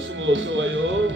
숨어 어서와요.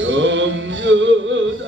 염려다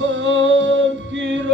맡기라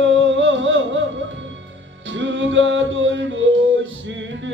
주가 돌보시네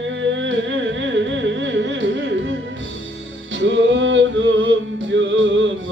주는 평화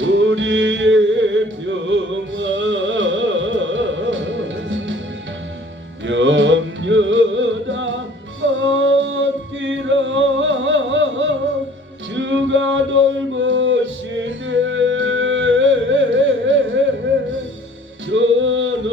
우리의 평화 염려다 맡기라 주가 돌보시네 주는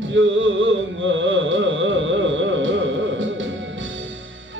평화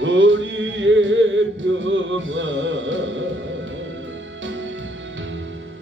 우리의 평화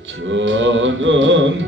저는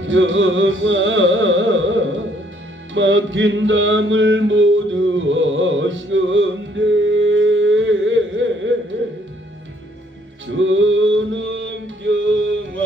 평화 맡긴 담을 모두 하셨네 주는 평화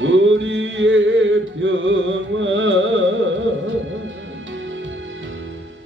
우리의 평화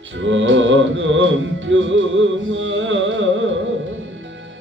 저는 평화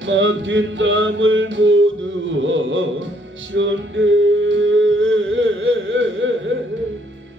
맡긴 담을 모두 하셨네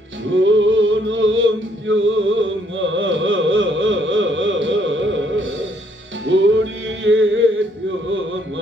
주는 평화 우리의 평화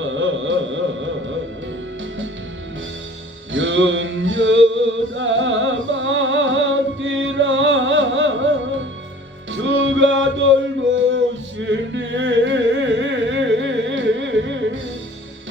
염려다 맡기라 주가 돌보시네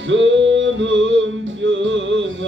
주는 평화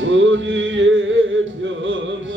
우리의 평화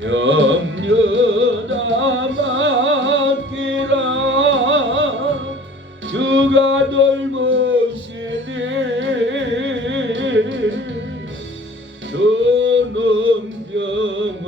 염려다 맡기라 주가 돌보시네 주는 평화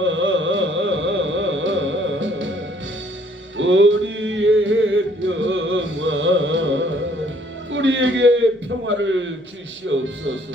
우리의 평화 우리에게 평화를 주시옵소서.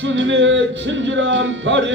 주님의 친절한 발에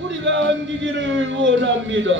우리가 안기기를 원합니다.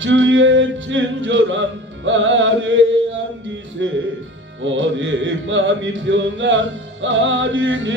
주의 친절한 발에 안기세 오래 마음이 평안하리니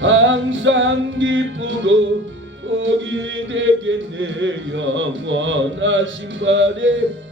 항상 기쁘고 복이 되겠네 영원하신 발에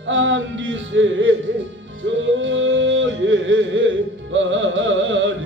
안기세 저의 발에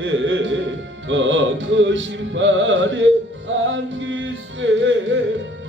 거크신 발에 안기세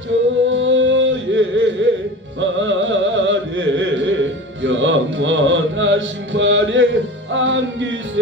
저의 발에 영원하신 발에 안기세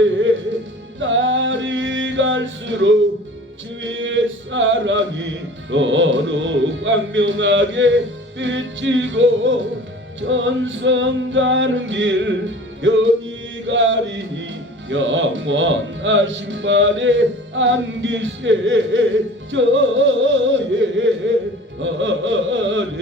날이 갈수록 주의 사랑이 더욱 광명하게 비치고 전성 가는 길 병이 가리니 영원하신 발에 안기세 저의 발에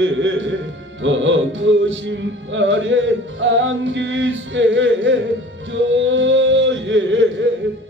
거꾸신 발에 안기세 저의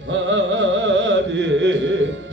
발에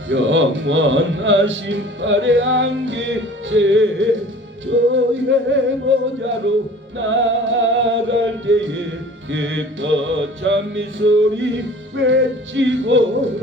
영원하신 발에 안기세 저의 모자로 나갈 때에 기뻐 찬미소리 외치고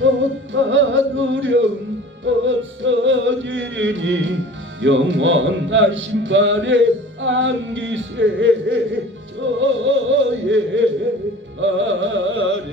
걱과 두려움 없어지리니 영원하신 발에 안기세 저의 발에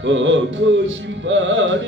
거꾸신 발에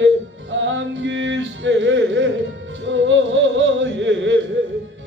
안기세 저의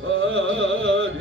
발에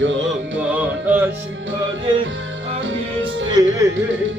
영원하신 발에 안기세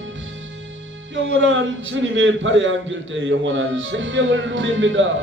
영원한 주님의 발에 안길 때 영원한 생명을 누립니다.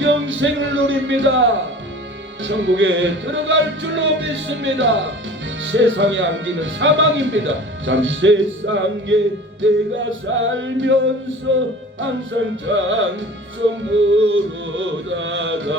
영생을 누립니다. 천국에 들어갈 줄로 믿습니다. 세상에 안기는 사망입니다. 잠시 세상에 내가 살면서 항상 찬송 부르다가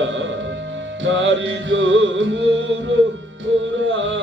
날이 저물어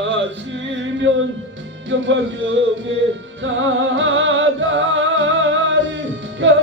돌아가시면 영광 중에 나가리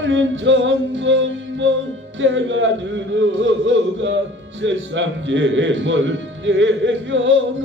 열린 정금문 내가 들어가 세상 재물 내려놓고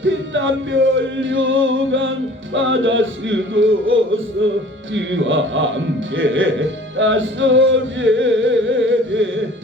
빛난 멸류관 받아 쓰고서 주와 함께 나서게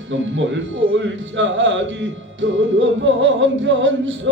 눈물 골짜기 더듬으면서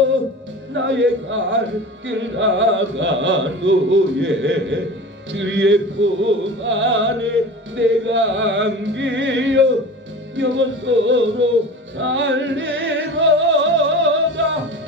나의 갈 길 나간 후에 주의 품 안에 내가 안기어 영원토록 살리로다.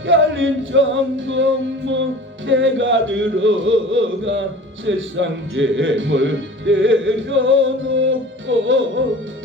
열린 정금문 내가 들어가 세상 재물 내려놓고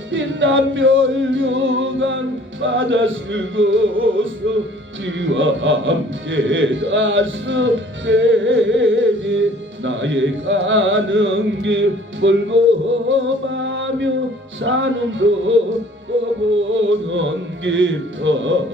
빛난 멸류관 받아 쓰고서 주와 함께 나서되니 나의 가는 길 멀고하며 사는 도 보고는 깊어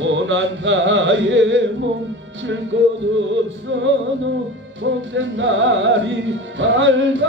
원한 나의 몸 쉴 곳 없어도 복된 날이 밝아오리.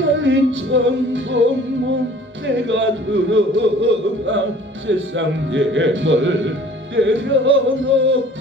열린 정금문 내가 들어가 세상 재물 내려놓고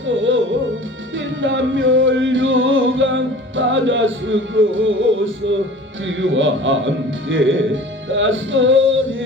빛난 멸류관 받아 쓰고서 주와 함께 나서리니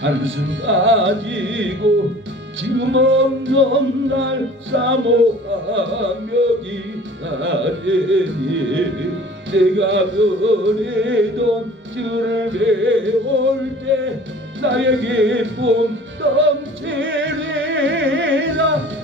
한숨 가지고 지금 없는 날 사모하며 기다리니 내가 그리던 주를 배울 때 나의 기쁨 넘치리라.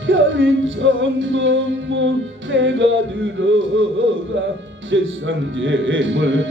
열린 정금문 내가 들어가 세상 재물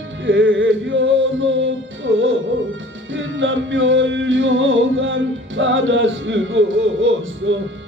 내려놓고 빛난 멸류관 받아 쓰고서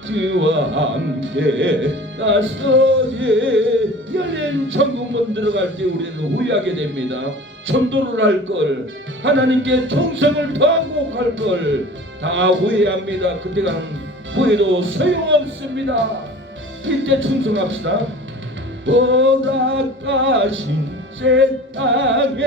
주와 함께 나서리. 열린 정금문 들어갈 때 우리는 후회하게 됩니다. 전도를 할 걸, 하나님께忠성을 더하고 갈 걸 다 후회합니다. 그때가 후회도 소용없습니다. 이때 충성합시다. 허락하신 새 땅에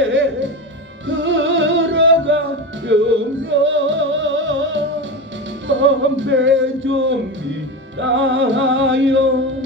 들어가려면 마음의 준비 다하여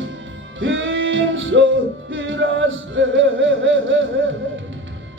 힘써 일하세.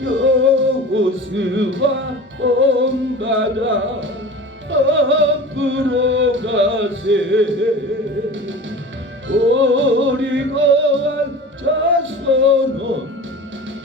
여호수아 본받아 앞으로 가세. 우리 거할 자손은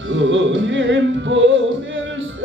주님 보밀세.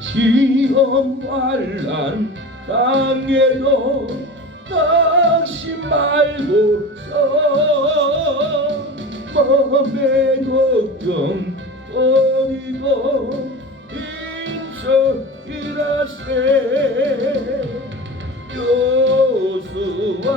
시험 환난 땅에도 낙심 말고서 마음의 걱정 버리고 힘써 일하세. 여호수아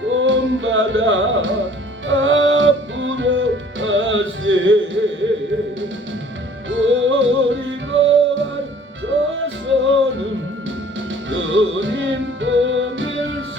본받아 앞으로 가세. 우리 거할 자손은 주님 보밀세.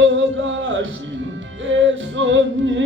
앞서가신 예수님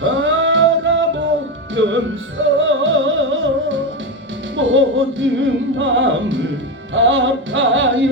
바라보면서 모든 마음을 아파요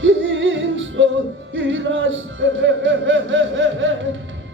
힘써 일하세.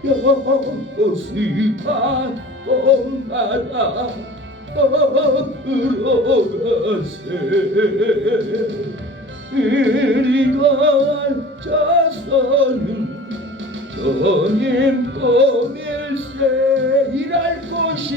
여호수아 본받아 앞으로 가세. 이리 거할 자손은 주님 보밀세. 일할 곳이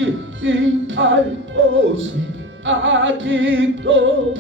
아직도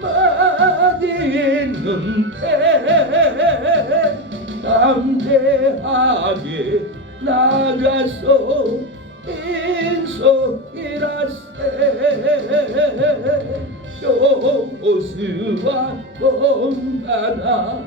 많이 있는데 담대하게 나가서 인소일하세. 여호수아 본받아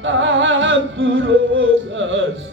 앞으로 가세.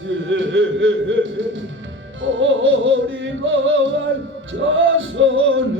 우리 거할 자손은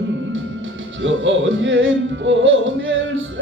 주님 보밀세.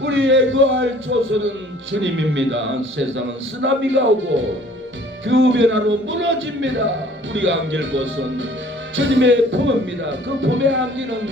우리의 거할 조선은 주님입니다. 세상은 쓰나미가 오고 그 변화로 무너집니다. 우리가 안길 것은 주님의 품입니다. 그 품에 안기는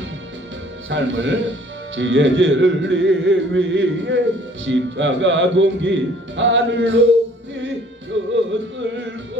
삶을 주의 진리 위에 십자가 공기 하늘 높이 펴들고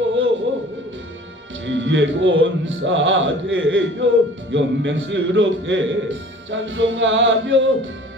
주의 권사되어 연맹스럽게 찬송하며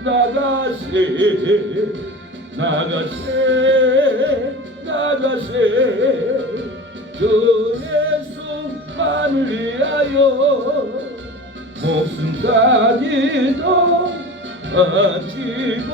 나가세 나가세 나가세 주 예수만을 위하여 목숨까지도 바치고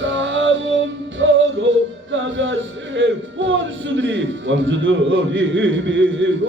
싸움터로 나가세 원수들이 비고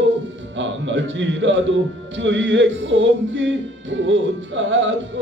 당할지라도 주의 공기 못하고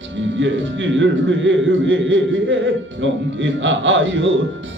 주의 진리 위에 용기하여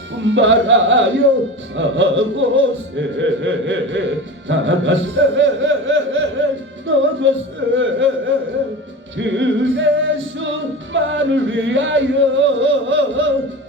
분발하여 서고세 나가세 나가세 주 예수만을 위하여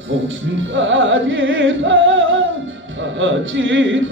목숨까지 다 바치고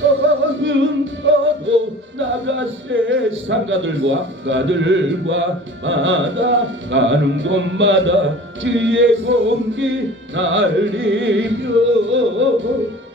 서금터로 나가세 상가들과 가들과 마다 가는 곳마다 주의 공기 날리며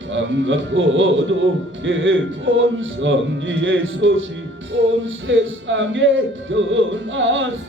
반갑고도 예쁜 섭리의 소식 온 세상에 전하세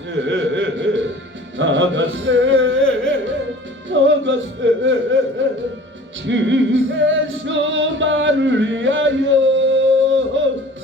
나가세 나가세 주 예수만을 위하여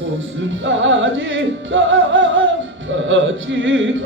목숨까지 다 바치고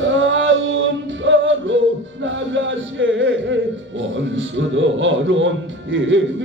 싸움터로 나가세 원수들은 이미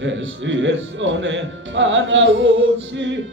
예수의 손에 하나없이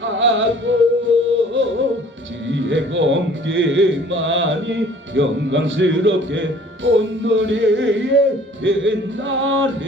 하고 주의 공기만이 영광스럽게 온누리의 빛나네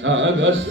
나가세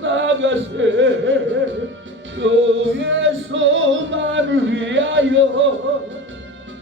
나가세 주 예수만을 위하여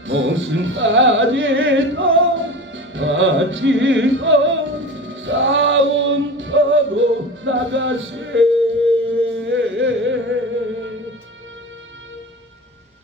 목숨까지 더 바치고 싸움터로 나가세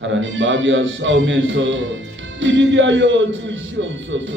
하나님 마귀와 싸우면서 이기게 하여 주시옵소서.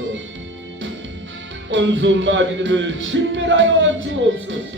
원수 마귀들을 진멸하여 주옵소서.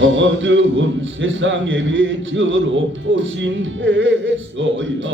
어두운 세상의 빛으로 오신 예수야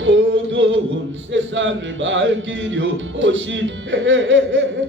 어두운 세상을 밝히려 오신 예수야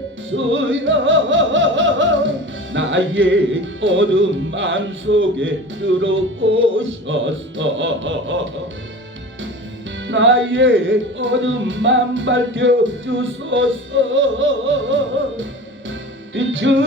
나의 어두운 맘 속에 들어오셔서 나의 어두운 맘 밝혀주소서 빛으로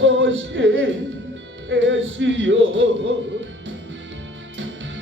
오신 예수여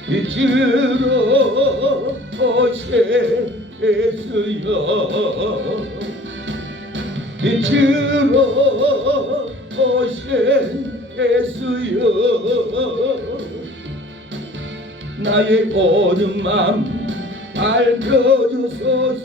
빛으로 오신 예수여 빛으로 오신 예수여 나의 어두운 맘 밝혀주소서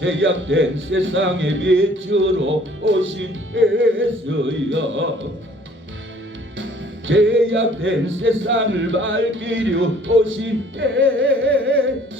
제약된 세상의 빛으로 오신 예수여 제약된 세상을 밝히려 오신 예수여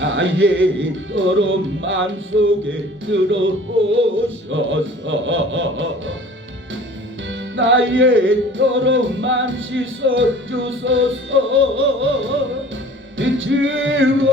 나의 더러운 마음속에 들어오셔서 나의 더러운 마음 씻어주소서 빛으로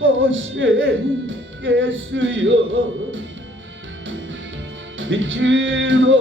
오신 예수여 빛으로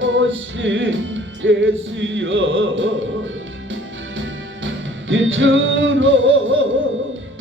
오신 예수여 빛으로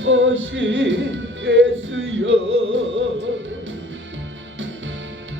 오신 예수여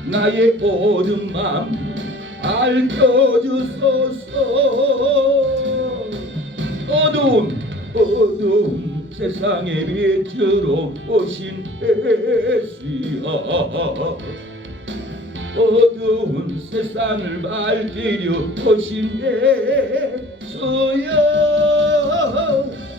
나의 어두운 맘 알려주소서 어두운 세상의 빛으로 오신 예수여 어두운 세상을 밝히려 오신 예수여,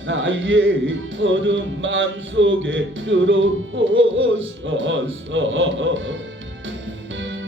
나의 어두운 마음속에 들어오셔서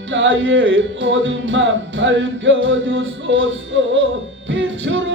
나의 어두운 마음 밝혀주소서. 빛으로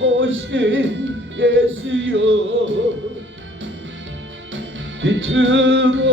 오신 예수여, 빛으로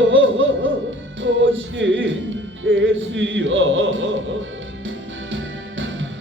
오신 예수여,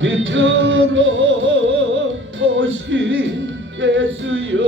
빛으로 오신 예수여,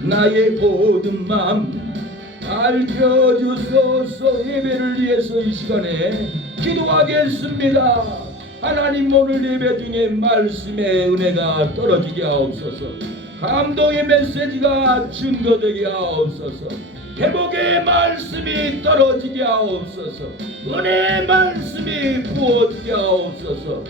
나의 모든 마음 밝혀주소서. 예배를 위해서 이 시간에 기도하겠습니다. 하나님, 오늘 예배 중에 말씀의 은혜가 떨어지게 하옵소서. 감동의 메시지가 증거되게 하옵소서. 회복의 말씀이 떨어지게 하옵소서. 은혜의 말씀이 부어지게 하옵소서.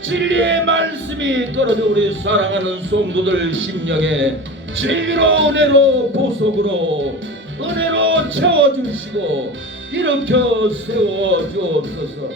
진리의 말씀이 떨어져 우리 사랑하는 성도들 심령에 진리로 은혜로 보석으로 은혜로 채워주시고 일으켜 세워주옵소서.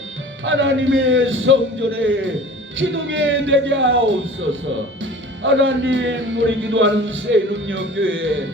하나님의 성전에 기둥이 되게 하옵소서. 하나님, 우리 기도하는 새능력교회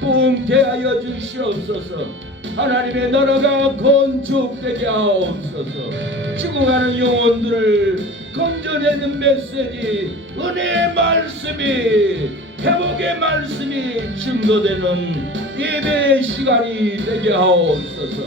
붕대하여 주시옵소서. 하나님의 나라가 건축되게 하옵소서. 죽어가는 영혼들을 건져내는 메시지, 은혜의 말씀이, 회복의 말씀이 증거되는 예배의 시간이 되게 하옵소서.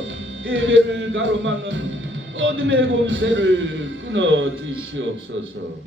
예배를 가로막는 어둠의 권세를 끊어 주시옵소서.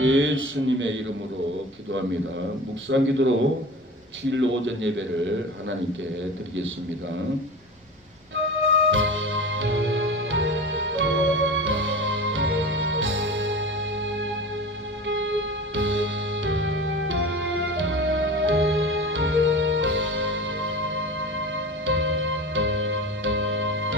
예수님의 이름으로 기도합니다. 묵상 기도로 주일 오전 예배를 하나님께 드리겠습니다.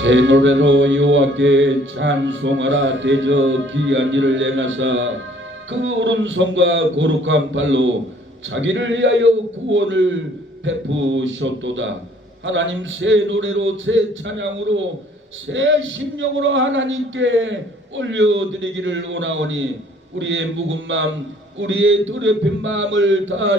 새 노래로 여호와께 찬송하라. 대저 귀한 일을 행하사 그 오른손과 거룩한 발로 자기를 위하여 구원을 베푸셨도다. 하나님, 새 노래로 새 찬양으로 새 심령으로 하나님께 올려드리기를 원하오니 우리의 묵은 마음, 우리의 더럽힌 마음을 다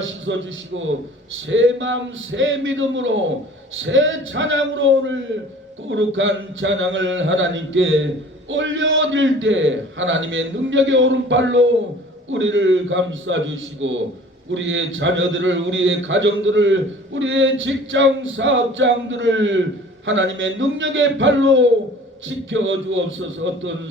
씻어주시고 새 마음 새 믿음으로 새 찬양으로 오늘 거룩한 찬양을 하나님께 올려드릴 때 하나님의 능력의 오른발로 우리를 감싸주시고 우리의 자녀들을, 우리의 가정들을, 우리의 직장 사업장들을 하나님의 능력의 발로 지켜주옵소서. 어떤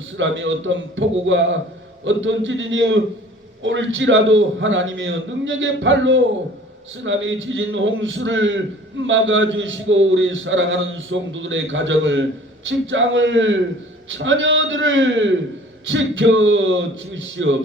쓰라미, 어떤 폭우가, 어떤 지진이 올지라도 하나님의 능력의 발로 쓰나미, 지진, 홍수를 막아주시고 우리 사랑하는 성도들의 가정을, 직장을, 자녀들을 지켜주시옵소서.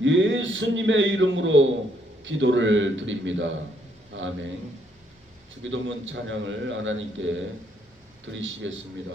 예수님의 이름으로 기도를 드립니다. 아멘. 주기도문 찬양을 하나님께 드리시겠습니다.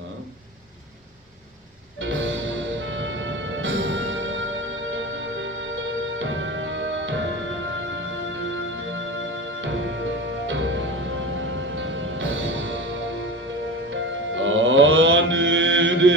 하늘에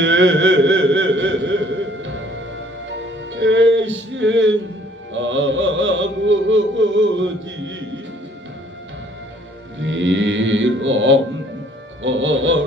계신 아버지, 이름 걸어가사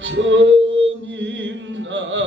주님 나라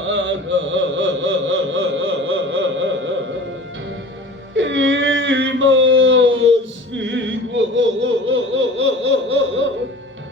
임하시고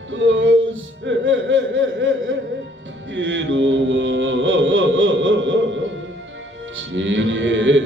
뜻에 이루어 지리다.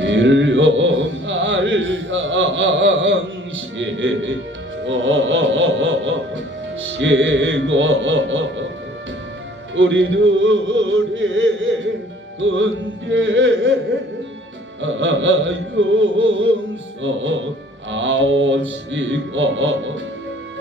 일용할 양식 시고 우리들의 근대 용서하옵시고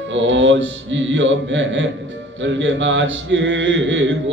또 시험에 들게 마시고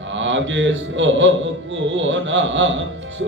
악에서 구원하소서.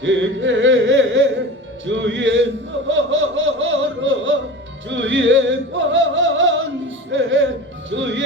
내게 주의 나라 주의 권세 주의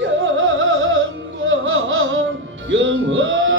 영광 영원히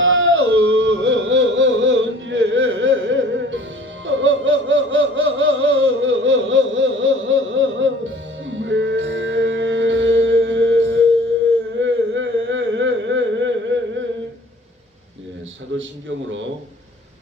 예, 사도신경으로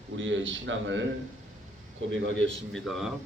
우리의 신앙을 고백하겠습니다.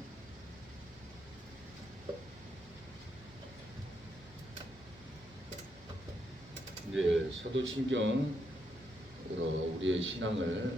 네, 사도신경으로 우리의 신앙을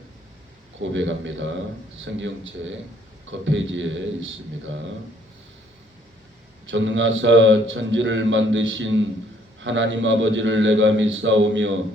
고백합니다. 성경책 겉페이지에 있습니다. 전능하사 천지를 만드신 하나님 아버지를 내가 믿사오며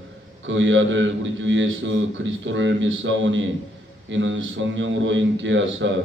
그의 아들 우리 주 예수 그리스도를 믿사오니 이는 성령으로 잉태하사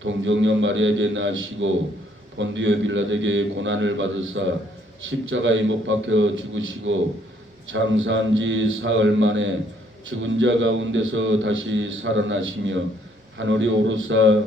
동정녀 마리아에게 나시고 본디오 빌라에게 고난을 받으사 십자가에 못 박혀 죽으시고 장사한 지 사흘 만에 죽은 자 가운데서 다시 살아나시며 하늘에 오르사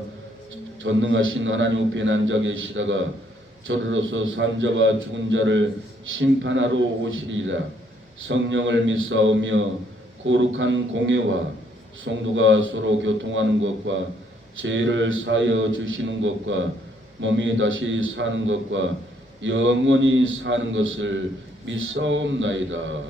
전능하신 하나님 우편에 앉아 계시다가 저리로서 산 자와 죽은 자를 심판하러 오시리라. 성령을 믿사오며 거룩한 공예와 성도가 서로 교통하는 것과 죄를 사하여 주시는 것과 몸이 다시 사는 것과 영원히 사는 것을 믿사옵나이다.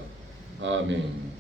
아멘.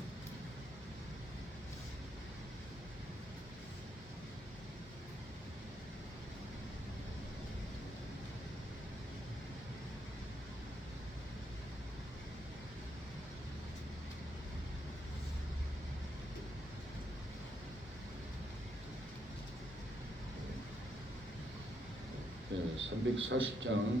네, 340장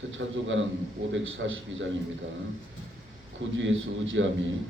새차조가는 542장입니다. 구주 예수 의지함이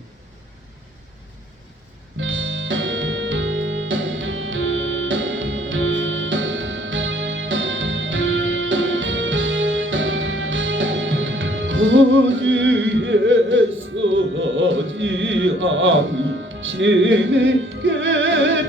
구주 예수 의지함이 신에게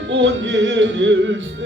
본일일세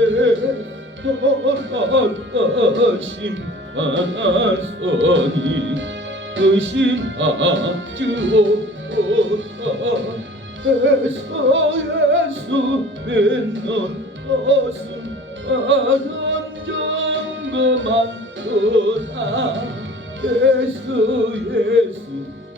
심판하소니 의심하지오다. 에서 예수 믿는 것은 다른 점거만 보다. 예수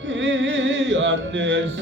이 안에서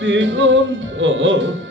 믿음도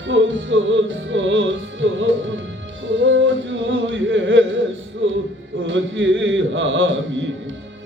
없어서서 주 예수 의지함이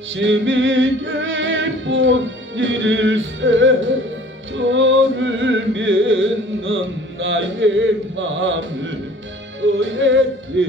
심히 기쁜 일일세. 주를 믿는 나의 맘을 그에게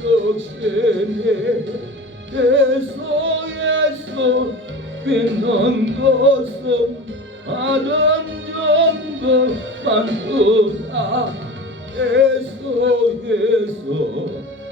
적시네. 예수 믿는 것은 다른 점것만 보다. 예수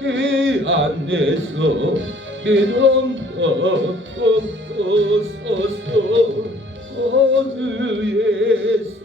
이 안에서 믿음도 없어서 주 예수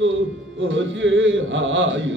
의지하여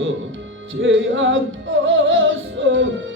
죄악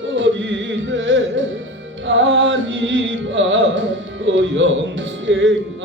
벗어버리네. 아니가 또 영생함을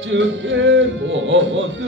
주께 모두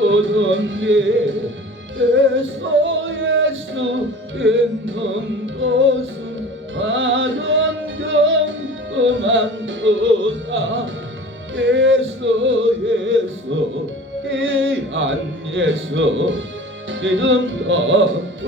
얻었네. 예수 믿는 것은 다른 점거만 보다. 예수 이 안에서 믿음도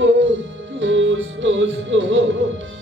주소서.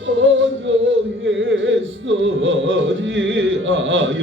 주 예수 의지하여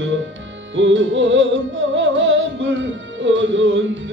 구원함을 얻었네.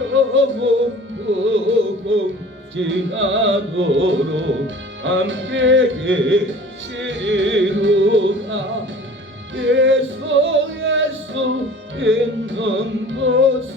영원토록 지나도록 함께 계시리로다. 예수 있는 것은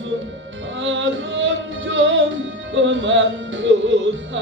아름정 그만두다.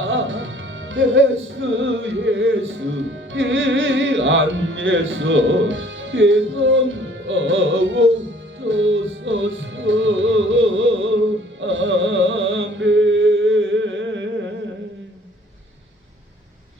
예수 이 안에서 기름 더욱 주소서. 아멘.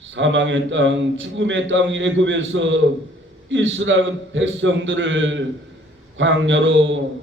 사망의 땅, 죽음의 땅 애굽에서 이스라엘 백성들을 광야로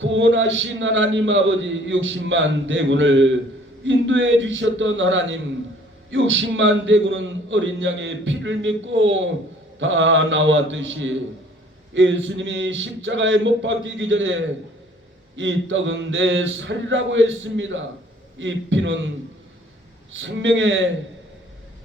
구원하신 하나님 아버지, 60만 대군을 인도해 주셨던 하나님, 60만 대군은 어린 양의 피를 믿고 다 나왔듯이 예수님이 십자가에 못 박히기 전에 이 떡은 내 살이라고 했습니다. 이 피는 생명의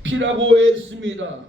피라고 했습니다.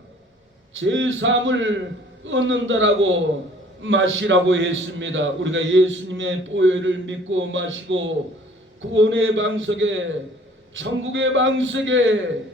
제3을 얻는다라고 마시라고 했습니다. 우리가 예수님의 보혈을 믿고 마시고 구원의 방석에, 천국의 방석에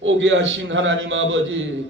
오게 하신 하나님 아버지,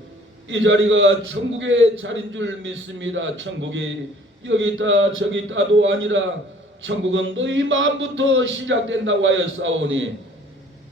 이 자리가 천국의 자리인 줄 믿습니다. 천국이 여기 있다 저기 있다도 아니라 천국은 너희 마음부터 시작된다고 하였사오니,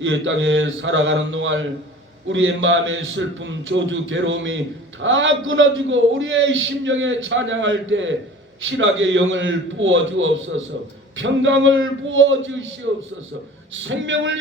이 땅에 살아가는 동안 우리의 마음의 슬픔, 저주, 괴로움이 다 끊어지고 우리의 심령에 찬양할 때 희락의 영을 부어주옵소서. 평강을 부어주시옵소서. 생명을,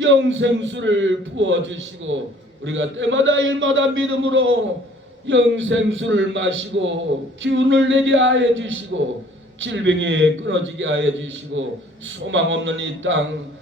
영생수를 부어주시고 우리가 때마다 일마다 믿음으로 영생수를 마시고 기운을 내게 하여 주시고 질병이 끊어지게 하여 주시고 소망 없는 이 땅,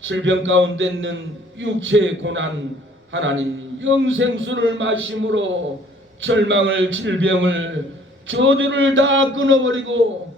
질병 가운데 있는 육체의 고난, 하나님 영생수를 마심으로 절망을, 질병을, 저주를 다 끊어버리고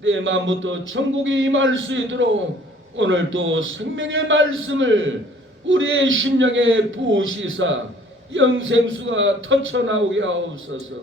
내 마음부터 천국이 임할 수 있도록 오늘도 생명의 말씀을 우리의 심령에 부으시사 영생수가 터쳐나오게 하옵소서.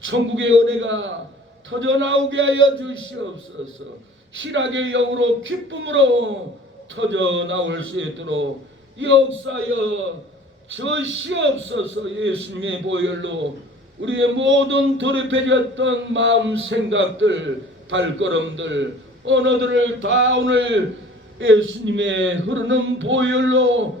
천국의 은혜가 터져나오게 하여 주시옵소서. 희락의 영으로 기쁨으로 터져나올 수 있도록 역사여 주시옵소서. 예수님의 보혈로 우리의 모든 더럽혀졌던 마음, 생각들, 발걸음들, 언어들을 다 오늘 예수님의 흐르는 보혈로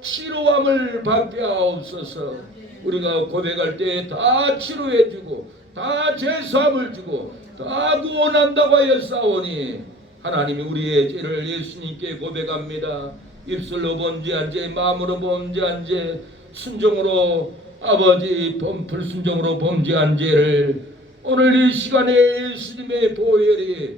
치료함을 받게 하옵소서. 우리가 고백할 때 다 치료해주고 다 제사함을 주고 다 구원한다고 하였사오니 하나님이 우리의 죄를 예수님께 고백합니다. 입술로 범죄한 죄, 마음으로 범죄한 죄, 순종으로 아버지 불순종으로 범죄한 죄를 오늘 이 시간에 예수님의 보혈이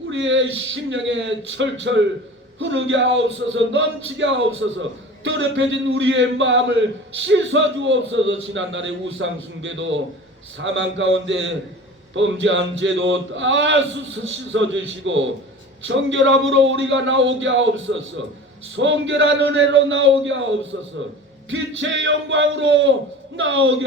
우리의 심령에 철철 흐르게 하옵소서. 넘치게 하옵소서. 더럽혀진 우리의 마음을 씻어주옵소서. 지난날의 우상숭배도 사망 가운데 범죄한 죄도 다 씻어주시고 정결함으로 우리가 나오게 하옵소서. 성결한 은혜로 나오게 하옵소서. 빛의 영광으로 나오게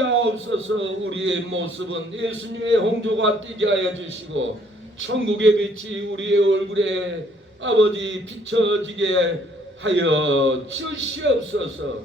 하옵소서. 우리의 모습은 예수님의 홍조가 띄게 하여 주시고 천국의 빛이 우리의 얼굴에 아버지 비춰지게 하여 주시옵소서.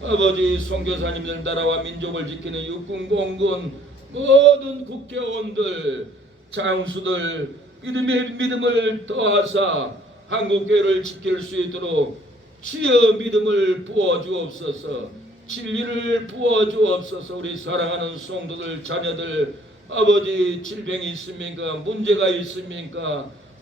아버지 선교사님들, 나라와 민족을 지키는 육군, 공군, 모든 국회의원들, 장수들 믿음의 믿음을 더하사 한국교회를 지킬 수 있도록 주여 믿음을 부어주옵소서. 진리를 부어주옵소서. 우리 사랑하는 성도들, 자녀들, 아버지 질병이 있습니까? 문제가 있습니까?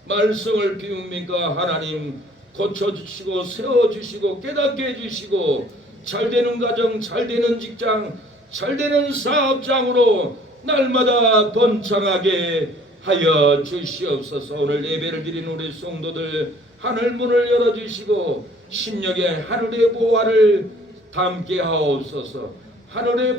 말썽을 피웁니까? 하나님 고쳐주시고 세워주시고 깨닫게 해주시고 잘되는 가정, 잘되는 직장, 잘되는 사업장으로 날마다 번창하게 하여 주시옵소서. 오늘 예배를 드리는 우리 성도들 하늘 문을 열어주시고 심령에 하늘의 보화를 담게 하옵소서. 하늘의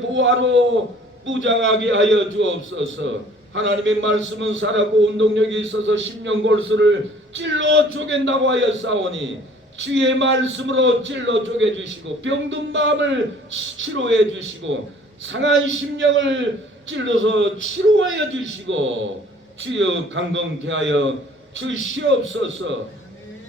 보화로 무장하게 하여 주옵소서. 하나님의 말씀은 살았고 운동력이 있어서 심령 골수를 찔러 쪼갠다고 하였사오니 주의 말씀으로 찔러 쪼개주시고 병든 마음을 치료해 주시고 상한 심령을 찔러서 치료하여 주시고 주여 강건케 하여 주시옵소서.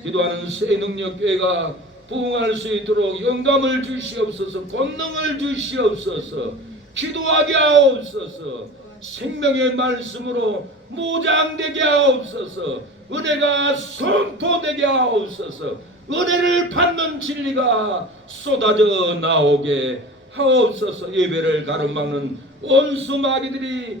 기도하는 새 능력교회가 부흥할 수 있도록 영감을 주시옵소서. 권능을 주시옵소서. 기도하게 하옵소서. 생명의 말씀으로 무장되게 하옵소서. 은혜가 선포되게 하옵소서. 은혜를 받는 진리가 쏟아져 나오게 하옵소서. 예배를 가로막는 온수 마귀들이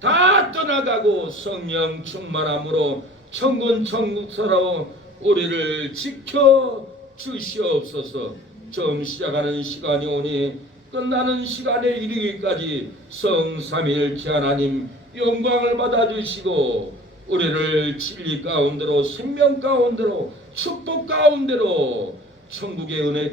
다 떠나가고 성령 충만함으로 천군 천국사로 우리를 지켜 주시옵소서. 처음 시작하는 시간이 오니 끝나는 시간에 이르기까지 성삼일체 하나님 영광을 받아주시고 우리를 진리 가운데로 생명 가운데로 축복 가운데로 천국의 은혜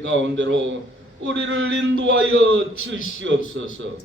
가운데로 우리를 인도하여 주시옵소서.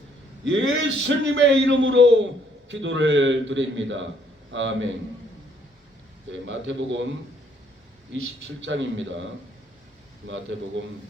예수님의 이름으로 기도를 드립니다. 아멘. 네, 마태복음 27장입니다. 마태복음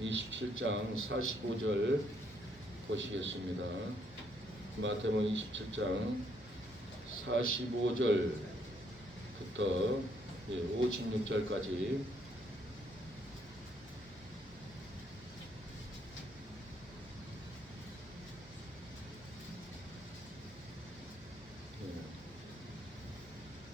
27장 45절 보시겠습니다. 마태복음 27장 45절부터 56절까지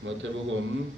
마태복음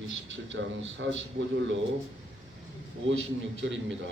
27장 45절로 56절입니다.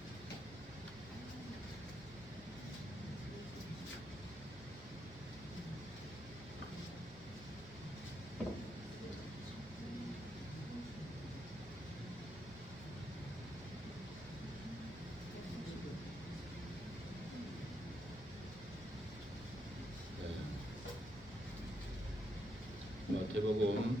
마태복음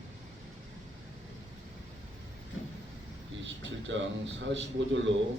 27장 45절로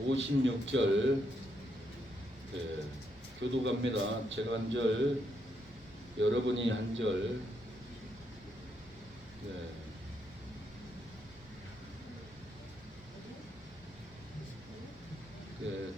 56절 교독합니다. 제가 한 절, 여러분이 한 절.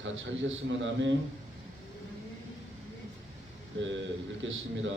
다 찾으셨으면 아멘. 읽겠습니다.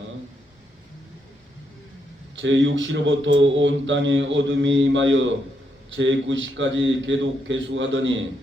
제6시로부터 온 땅에 어둠이 임하여 제9시까지 계속하더니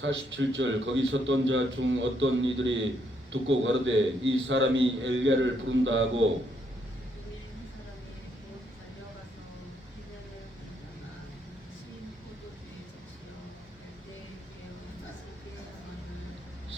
(47절) 거기 섰던 자 중 어떤 이들이 듣고 가로되 이 사람이 엘리야를 부른다 하고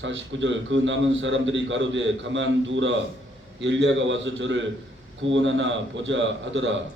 49절 그 남은 사람들이 가로되 가만두라 엘리야가 와서 저를 구원하나 보자 하더라.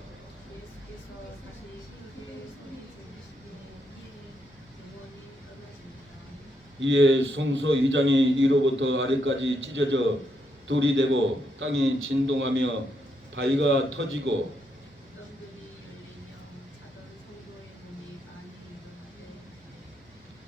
이에 성소 2장이 위로부터 아래까지 찢어져 돌이 되고 땅이 진동하며 바위가 터지고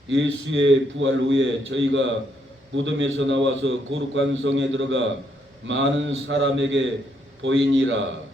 예수의 부활 후에 저희가 무덤에서 나와서 거룩한 성에 들어가 많은 사람에게 보이니라.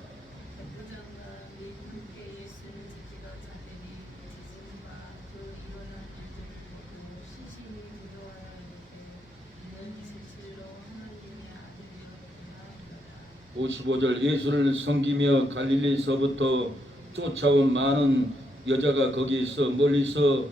(55절) 예수를 섬기며 갈릴리서부터 쫓아온 많은 여자가 거기서 멀리서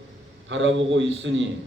바라보고 있으니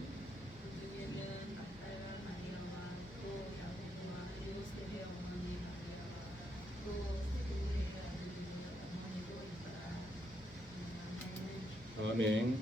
아멘.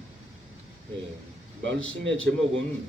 말씀의 제목은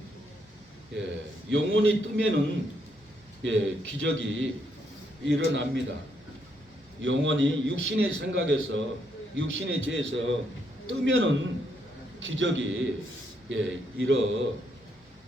영혼이 뜨면은 기적이 일어납니다. 영혼이 육신의 생각에서 육신의 죄에서 뜨면은 기적이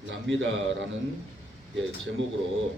일어납니다라는 제목으로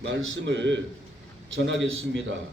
말씀을 전하겠습니다.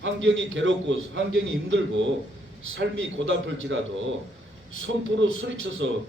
환경이 괴롭고 환경이 힘들고 삶이 고달플지라도 선포로 소리쳐서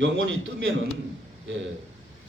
영혼이 뜨면은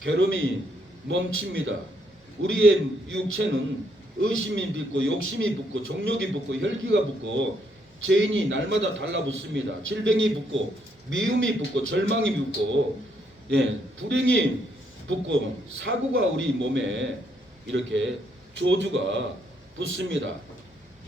괴로움이 멈춥니다. 우리의 육체는 의심이 붙고 욕심이 붙고 정욕이 붙고 혈기가 붙고 죄인이 날마다 달라붙습니다. 질병이 붙고 미움이 붙고 절망이 붙고 불행이 붙고 사고가 우리 몸에 이렇게 저주가 붙습니다.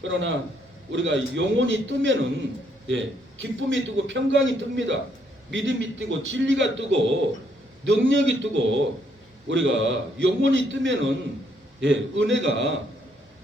그러나 우리가 영혼이 뜨면은 기쁨이 뜨고 평강이 뜹니다. 믿음이 뜨고 진리가 뜨고 능력이 뜨고 우리가 영혼이 뜨면은 은혜가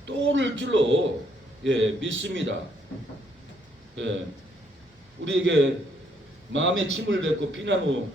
떠오를 줄로 믿습니다. 우리에게 마음에 침을 뱉고 비난 후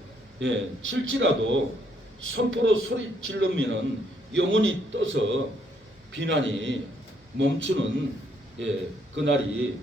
칠지라도 선포로 소리 지르면은 영혼이 떠서 비난이 멈추는 그날이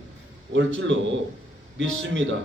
올 줄로 믿습니다.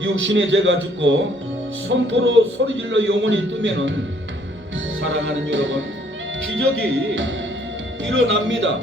육신의 죄가 죽고 선포로 소리질러 영혼이 뜨면은 사랑하는 여러분 기적이 일어납니다.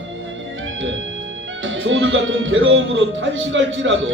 조류 같은 괴로움으로 탄식할지라도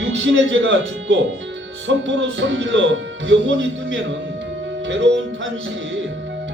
육신의 죄가 죽고 선포로 소리질러 영혼이 뜨면은 괴로운 탄식이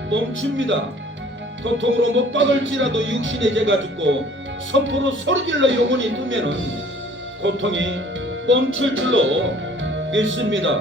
멈춥니다. 고통으로 못 박을지라도 육신의 죄가 죽고 선포로 소리질러 영혼이 뜨면은 고통이 멈출 줄로 믿습니다.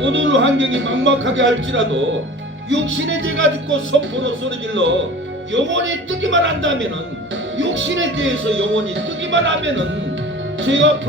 어두운 환경이 막막하게 할지라도 육신의 죄가 죽고 선포로 소리질러 영혼이 뜨기만 한다면은 육신에 대해서 영혼이 뜨기만 하면은 죄와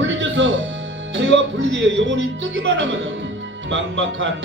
분리되어 영혼이 뜨기만 하면은 막막한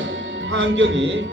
환경이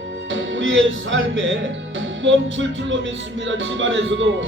우리의 삶에 멈출 줄로 믿습니다. 집안에서도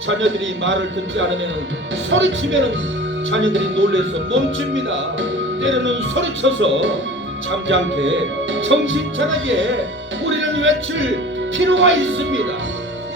자녀들이 말을 듣지 않으면 소리치면 자녀들이 놀라서 멈춥니다. 때로는 소리쳐서 잠잠케 정신 차리게 우리는 외칠 필요가 있습니다.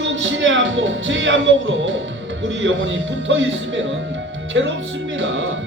육신의 안목, 죄의 안목으로 우리 영혼이 붙어 있으면 괴롭습니다.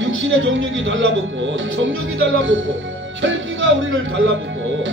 육신의 정욕이 달라붙고 정욕이 달라붙고 혈기가 우리를 달라붙고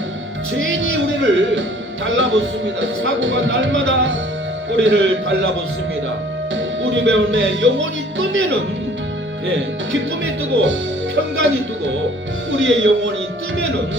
죄인이 우리를 달라붙습니다. 사고가 날마다 우리를 달라붙습니다. 우리 배움에 영혼이 뜨면은 기쁨이 뜨고 평강이 뜨고 우리의 영혼이 뜨면은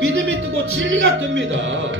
믿음이 뜨고 진리가 뜹니다.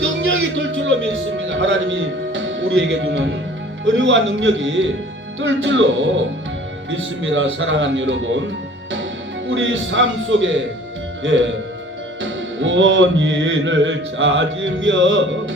능력이 뜰 줄로 믿습니다. 하나님이 우리에게 주는 은혜와 능력이 뜰 줄로 믿습니다. 사랑하는 여러분, 우리 삶 속에 원인을 찾으며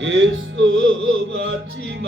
애써봤지만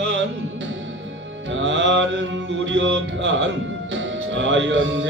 나는 무력한 자였네.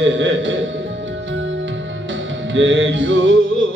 내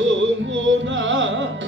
영혼아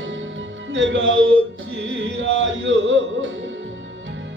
내가 어찌하여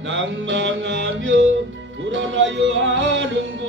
낭망하며 불안하여 하는고.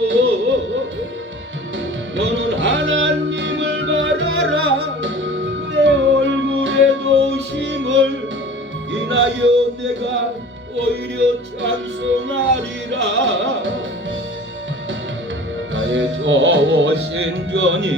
너는 하나님을 바라라. 내 얼굴에도 힘을 인하여 내가 오히려 찬송하리라. 나의 좋으신 주님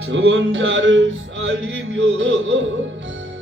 죽은 자를 살리며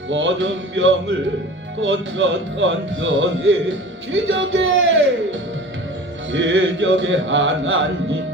모든 병을 고쳤던 주님 기적의 하나님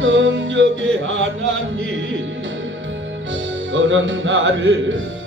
능력의 하나님 너는 나를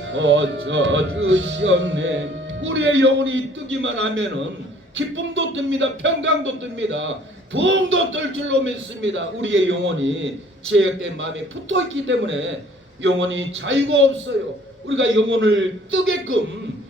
고쳐주셨네. 우리의 영혼이 뜨기만 하면은 기쁨도 뜹니다. 평강도 뜹니다. 부흥도 뜰 줄로 믿습니다. 우리의 영혼이 죄악된 마음에 붙어있기 때문에 영혼이 자유가 없어요. 우리가 영혼을 뜨게끔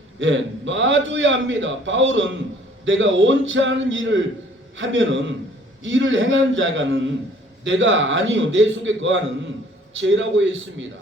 놔줘야 합니다. 바울은 내가 원치 않은 일을 하면은 이를 행한 자가는 내가 아니요 내 속에 거하는 죄라고 했습니다.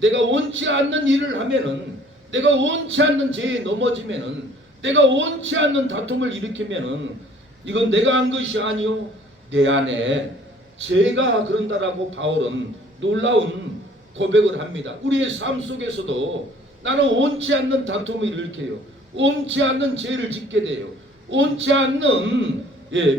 내가 원치 않는 일을 하면은 내가 원치 않는 죄에 넘어지면은 내가 원치 않는 다툼을 일으키면은 이건 내가 한 것이 아니요 내 안에 죄가 그런다라고 바울은 놀라운 고백을 합니다. 우리의 삶 속에서도 나는 원치 않는 다툼을 일으켜요. 원치 않는 죄를 짓게 돼요. 원치 않는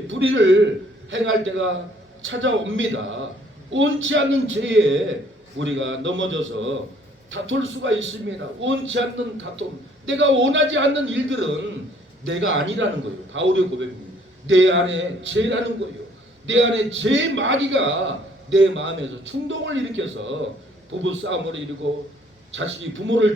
불의를 행할 때가 찾아옵니다. 원치 않는 죄에 우리가 넘어져서 다툴 수가 있습니다. 원치 않는 다툼, 내가 원하지 않는 일들은 내가 아니라는 거예요. 바울의 고백입니다. 내 안에 죄라는 거예요. 내 안에 죄 마귀가 내 마음에서 충동을 일으켜서 부부 싸움을 이루고 자식이 부모를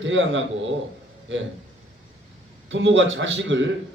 대항하고 부모가 자식을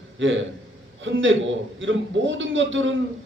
혼내고 이런 모든 것들은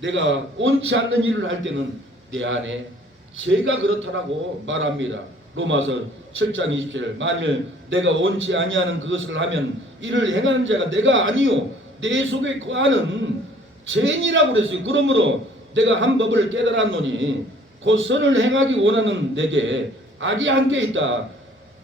내가 원치 않는 일을 할 때는 내 안에 죄가 그렇다라고 말합니다. 로마서 7장 20절 만일 내가 원치 아니하는 그것을 하면 이를 행하는 자가 내가 아니요 내 속에 거하는 죄인이라고 그랬어요. 그러므로 내가 한 법을 깨달았노니 곧 선을 행하기 원하는 내게 악이 함께 있다.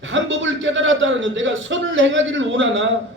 한 법을 깨달았다는 건 내가 선을 행하기를 원하나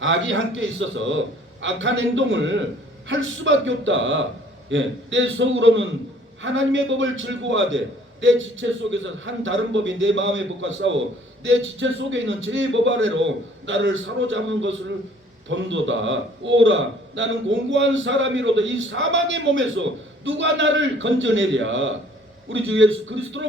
악이 함께 있어서 악한 행동을 할 수밖에 없다. 내 속으로는 하나님의 법을 즐거워하되 내 지체 속에서 한 다른 법이 내 마음의 법과 싸워 내 지체 속에 있는 죄의 법 아래로 나를 사로잡는 것을 본도다. 오라 나는 공고한 사람이로다. 이 사망의 몸에서 누가 나를 건져내랴. 우리 주 예수 그리스도로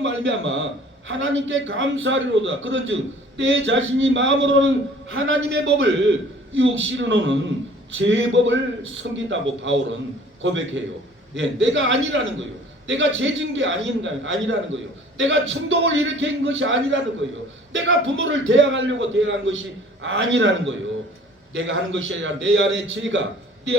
말미암아 하나님께 감사하리로다. 그런즉 내 자신이 마음으로는 하나님의 법을 육신으로는 죄의 법을 섬긴다고 바울은 고백해요. 내가 아니라는 거예요. 내가 죄진 게 아니라는 거예요. 내가 충동을 일으킨 것이 아니라는 거예요. 내가 부모를 대항하려고 대항한 것이 아니라는 거예요. 내가 하는 것이 아니라 내 안에 죄가, 내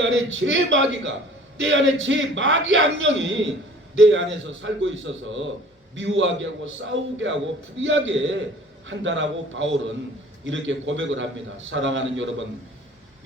안에 죄 마귀가, 내 안에 죄 마귀 악령이 내 안에서 살고 있어서 미워하게 하고 싸우게 하고 불의하게 한다라고 바울은 이렇게 고백을 합니다. 사랑하는 여러분,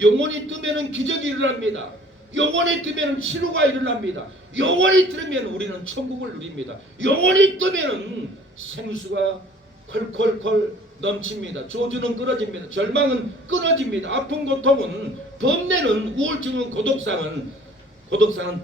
영혼이 뜨면은 기적이 일어납니다. 영혼이 뜨면 치료가 일어납니다. 영혼이 뜨면 우리는 천국을 누립니다. 영혼이 뜨면 생수가 콜콜콜 넘칩니다. 조주는 끊어집니다. 절망은 끊어집니다. 아픈 고통은, 범내는, 우울증은, 고독상은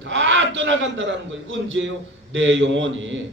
다 떠나간다라는 거예요. 언제요? 내 영혼이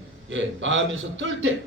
마음에서 뜰 때,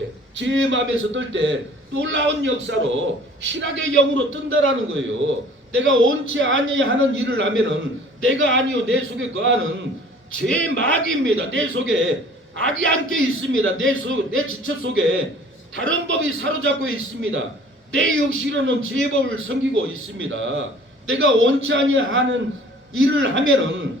제 마음에서 뜰 때 놀라운 역사로 신학의 영으로 뜬다라는 거예요. 내가 원치 아니하는 일을 하면은 내가 아니요 내 속에 거하는 죄 마귀입니다. 내 속에 악이 함께 있습니다. 내 지체 속에 다른 법이 사로잡고 있습니다. 내 육신으로는 죄의 법을 섬기고 있습니다. 내가 원치 아니하는 일을 하면은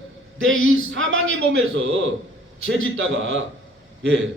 내 이 사망의 몸에서 죄짓다가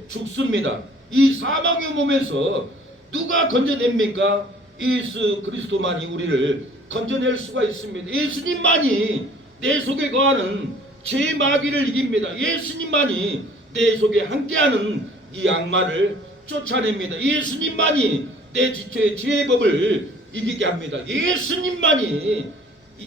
죽습니다. 이 사망의 몸에서 누가 건져냅니까? 예수 그리스도만이 우리를 건져낼 수가 있습니다. 예수님만이 내 속에 거하는 죄 마귀를 이깁니다. 예수님만이 내 속에 함께하는 이 악마를 쫓아냅니다. 예수님만이 내 지체의 죄의 법을 이기게 합니다. 예수님만이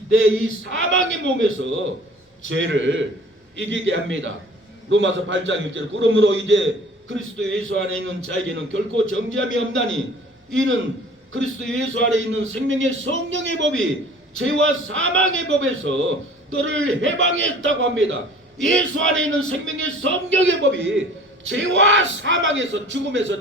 내 이 사망의 몸에서 죄를 이기게 합니다. 로마서 8장 1절 그러므로 이제 그리스도 예수 안에 있는 자에게는 결코 정죄함이 없나니 이는 그리스도 예수 안에 있는 생명의 성령의 법이 죄와 사망의 법에서 너를 해방했다고 합니다. 예수 안에 있는 생명의 성령의 법이 죄와 사망에서 죽음에서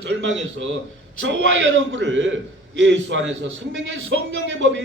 절망에서 저와 여러분을 예수 안에서 생명의 성령의 법이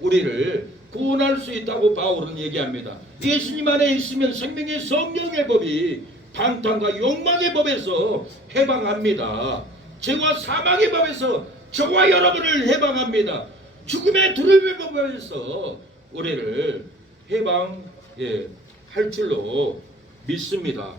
우리를 구원할 수 있다고 바울은 얘기합니다. 예수님 안에 있으면 생명의 성령의 법이 방탕과 욕망의 법에서 해방합니다. 죄와 사망의 법에서 저와 여러분을 해방합니다. 죽음의 두려움의 법에서 우리를 해방할 줄로 믿습니다.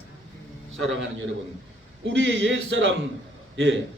사랑하는 여러분, 우리의 옛사람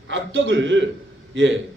악덕을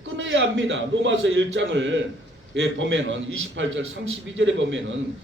끊어야 합니다. 로마서 1장을 보면은 28절 32절에 보면은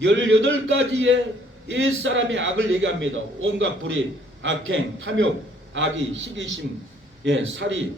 18가지의 옛사람의 악을 얘기합니다. 온갖 불의, 악행, 탐욕, 악의, 시기심, 살이,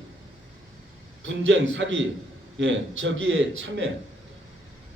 분쟁, 사기, 저기에 참회,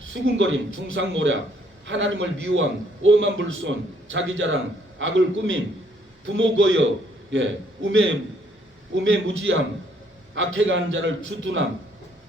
수군거림, 중상모략, 하나님을 미워함, 오만불손, 자기자랑, 악을 꾸밈, 부모거역, 우매무지함, 악해가 하는 자를 주둔함,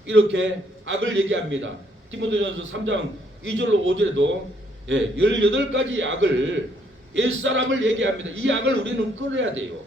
이렇게 악을 얘기합니다. 디모데전서 3장 2절로 5절에도 18가지 악을 옛사람을 얘기합니다. 이 악을 우리는 끊어야 돼요.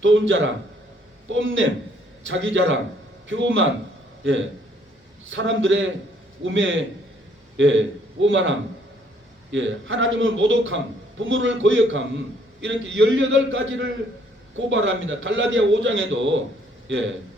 돈자랑, 뽐냄, 자기자랑, 교만, 사람들의 오만함, 하나님을 모독함, 부모를 거역함, 이렇게 18가지를 고발합니다. 갈라디아 5장에도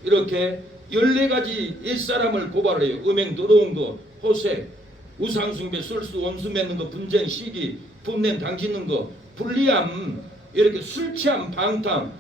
이렇게 14가지 옛사람을 고발해요. 음행, 더러운 거, 호색, 우상숭배, 술수, 원수 맺는 거, 분쟁, 시기, 분냄, 당짓는 거, 불리함, 이렇게 술 취함, 방탕,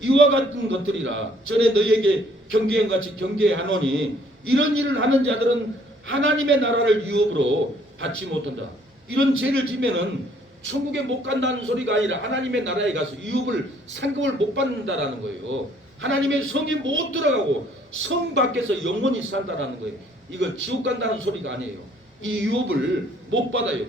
이와 같은 것들이라 전에 너희에게 경계한 같이 경계하노니 이런 일을 하는 자들은 하나님의 나라를 유업으로 받지 못한다. 이런 죄를 지면은 천국에 못 간다는 소리가 아니라 하나님의 나라에 가서 유업을 상급을 못 받는다라는 거예요. 하나님의 성에 못 들어가고 성 밖에서 영원히 산다라는 거예요. 이거 지옥 간다는 소리가 아니에요. 이 유업을 못 받아요.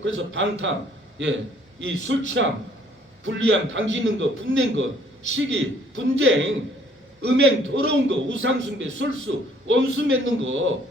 그래서 방탕, 이 술 취함, 불리함, 당기는 거, 분낸 거, 시기, 분쟁, 음행, 더러운 거, 우상숭배, 술수, 원수 맺는 거,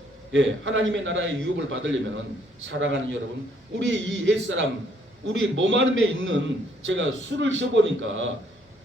하나님의 나라의 유업을 받으려면 사랑하는 여러분, 우리 이 옛사람, 우리 몸 안에 있는 제가 술을 쉬어보니까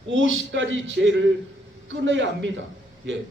50가지 죄를 끊어야 합니다.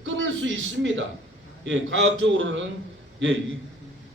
끊을 수 있습니다. 과학적으로는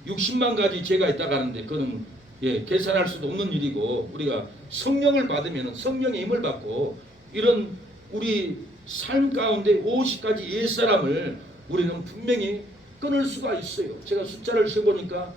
60만 가지 죄가 있다고 하는데 그건 계산할 수도 없는 일이고 우리가 성령을 받으면 성령의 힘을 받고 이런 우리 삶 가운데 50가지 옛사람을 우리는 분명히 끊을 수가 있어요. 제가 숫자를 세보니까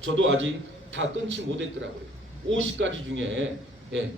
저도 아직 다 끊지 못했더라고요. 50가지 중에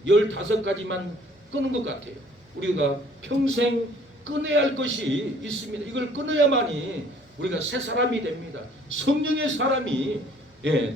15가지만 끊은 것 같아요. 우리가 평생 끊어야 할 것이 있습니다. 이걸 끊어야만이 우리가 새 사람이 됩니다. 성령의 사람이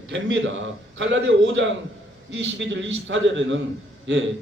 됩니다. 갈라디아 5장 22절 24절에는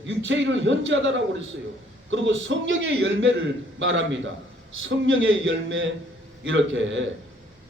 육체일은 현저하다라고 그랬어요. 그리고 성령의 열매를 말합니다. 성령의 열매 이렇게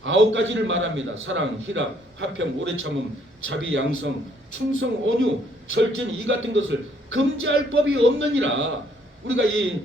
9가지를 말합니다. 사랑, 희락, 화평, 오래 참음, 자비, 양성, 충성, 온유, 절제는 이 같은 것을 금지할 법이 없느니라. 우리가 이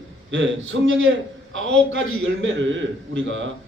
성령의 9가지 열매를 우리가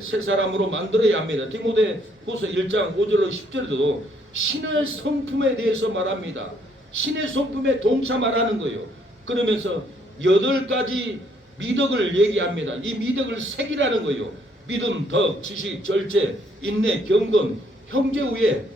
새 사람으로 만들어야 합니다. 디모데후서 1장 5절로 10절에도 신의 성품에 대해서 말합니다. 신의 성품에 동참하라는 거예요. 그러면서 8가지 미덕을 얘기합니다. 이 미덕을 새기라는 거예요. 믿음, 덕, 지식, 절제, 인내, 경건, 형제 후에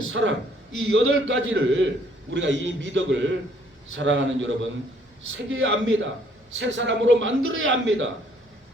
사랑, 이 8가지를 우리가 이 미덕을 사랑하는 여러분 새겨야 합니다. 새 사람으로 만들어야 합니다.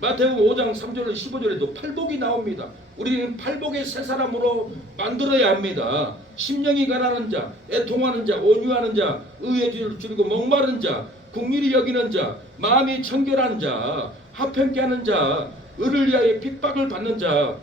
마태복음 5장 3절 15절에도 팔복이 나옵니다. 우리는 팔복의 새 사람으로 만들어야 합니다. 심령이 가난한 자, 애통하는 자, 온유하는 자, 의에 줄이고 목마른 자, 긍휼히 여기는 자, 마음이 청결한 자, 화평케 하는 자, 의를 위하여 핍박을 받는 자,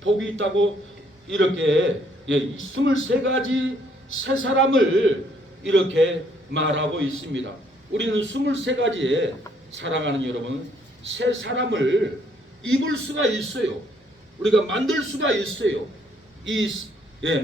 복이 있다고 이렇게 23가지 새 사람을 이렇게 말하고 있습니다. 우리는 23가지의 사랑하는 여러분 새 사람을 입을 수가 있어요. 우리가 만들 수가 있어요.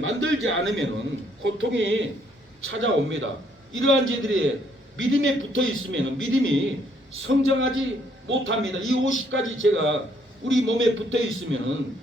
만들지 않으면 고통이 찾아옵니다. 이러한 죄들이 믿음에 붙어 있으면 믿음이 성장하지 못합니다. 이 50가지 죄가 우리 몸에 붙어 있으면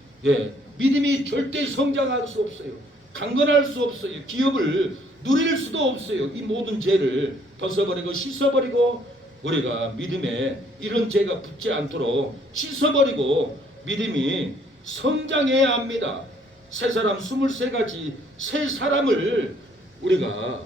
믿음이 절대 성장할 수 없어요. 강건할 수 없어요. 기업을 누릴 수도 없어요. 이 모든 죄를 벗어버리고 씻어버리고 우리가 믿음에 이런 죄가 붙지 않도록 씻어버리고 믿음이 성장해야 합니다. 새 사람 23가지 새 사람을 우리가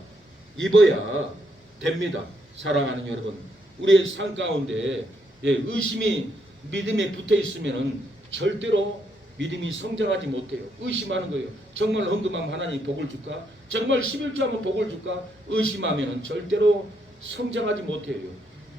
입어야 됩니다. 사랑하는 여러분, 우리의 삶 가운데 의심이 믿음에 붙어 있으면 절대로 믿음이 성장하지 못해요. 의심하는 거예요. 정말 헌금하면 하나님 복을 줄까? 정말 11조하면 복을 줄까? 의심하면 절대로 성장하지 못해요.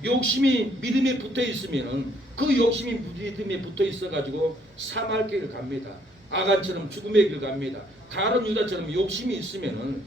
욕심이 믿음에 붙어 있으면 그 욕심이 믿음에 붙어 있어 가지고 사망의 길을 갑니다. 아간처럼 죽음의 길을 갑니다. 가룟 유다처럼 욕심이 있으면은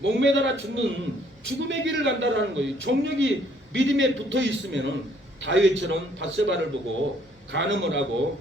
목매달아 죽는 죽음의 길을 간다라는 거예요. 정력이 믿음에 붙어 있으면은 다윗처럼 밧세바를 보고 간음을 하고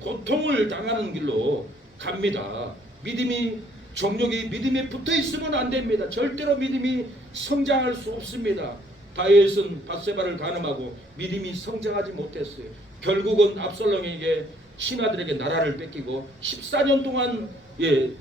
고통을 당하는 길로 갑니다. 믿음이 정력이 믿음에 붙어 있으면 안 됩니다. 절대로 믿음이 성장할 수 없습니다. 다윗은 밧세바를 간음하고 믿음이 성장하지 못했어요. 결국은 압살롬에게 신하들에게 나라를 뺏기고 14년 동안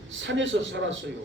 산에서 살았어요.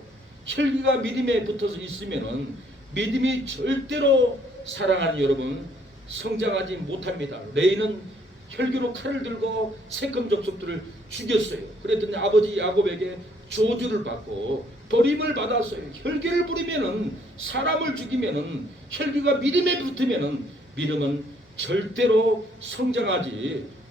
혈기가 믿음에 붙어서 있으면은 믿음이 절대로 사랑하는 여러분 성장하지 못합니다. 레이는 혈기로 칼을 들고 세겜 족속들을 죽였어요. 그랬더니 아버지 야곱에게 저주를 받고 버림을 받았어요. 혈기를 부리면은 사람을 죽이면은 혈기가 믿음에 붙으면은 믿음은 절대로 성장하지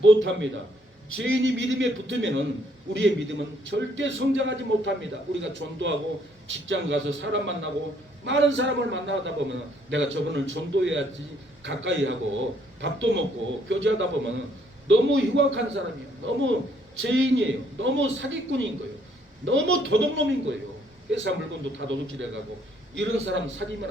못합니다. 죄인이 믿음에 붙으면은 우리의 믿음은 절대 성장하지 못합니다. 우리가 전도하고 직장 가서 사람 만나고 많은 사람을 만나다 보면 내가 저분을 전도해야지 가까이 하고 밥도 먹고 교제하다 보면 너무 흉악한 사람이에요. 너무 죄인이에요. 너무 사기꾼인 거예요. 너무 도둑놈인 거예요. 회사 물건도 다 도둑질해가고 이런 사람 사귀면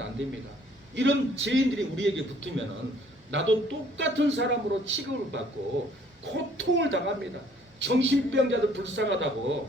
안 됩니다. 이런 죄인들이 우리에게 붙으면은 나도 똑같은 사람으로 취급을 받고 고통을 당합니다. 정신병자들 불쌍하다고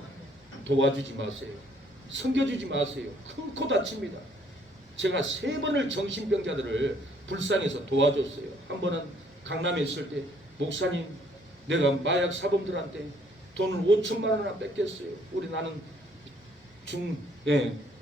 도와주지 마세요. 섬겨주지 마세요. 큰 코 다칩니다. 제가 3번을 정신병자들을 불쌍해서 도와줬어요. 한 번은 강남에 있을 때 목사님 내가 마약 사범들한테 돈을 5천만 원이나 뺏겼어요. 나는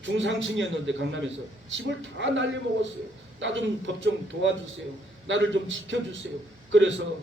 중상층이었는데 강남에서 집을 다 날려먹었어요. 나 좀 법 좀 도와주세요. 나를 좀 지켜주세요. 그래서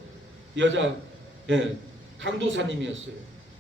여자 강도사님이었어요.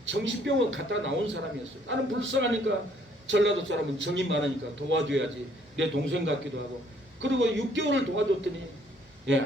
정신병원 갔다 나온 사람이었어요. 나는 불쌍하니까 전라도 사람은 정이 많으니까 도와줘야지. 내 동생 같기도 하고. 그리고 6개월을 도와줬더니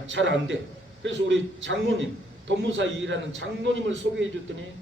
잘 안 돼. 그래서 우리 장로님, 법무사 일하는 장로님을 소개해 줬더니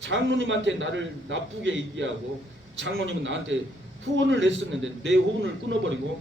장로님한테 나를 나쁘게 얘기하고 장로님은 나한테 후원을 했었는데 내 후원을 끊어버리고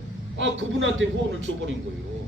그분한테 후원을 줘버린 거예요.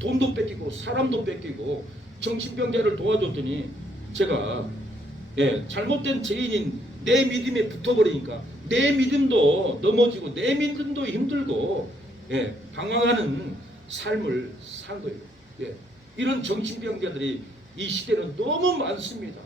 돈도 뺏기고 사람도 뺏기고 정신병자를 도와줬더니 제가 잘못된 죄인인 내 믿음에 붙어버리니까 내 믿음도 넘어지고 내 믿음도 힘들고 방황하는 삶을 산 거예요. 이런 정신병자들이 이 시대는 너무 많습니다.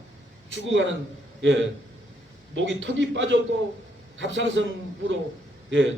죽어가는 목이 턱이 빠졌고 갑상선으로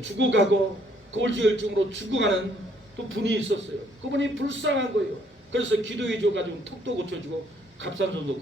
죽어가고 골지혈증으로 죽어가는 또 분이 있었어요. 그분이 불쌍한 거예요. 그래서 기도해 줘가지고 턱도 고쳐주고 갑상선도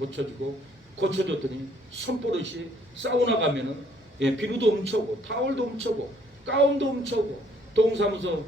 고쳐줬더니 손버릇이 사우나 가면은 비누도 훔쳐고 타월도 훔쳐고 가운도 훔쳐고 동사무소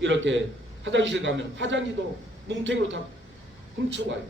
이렇게 화장실 가면 화장지도 뭉탱이로 다 훔쳐가요.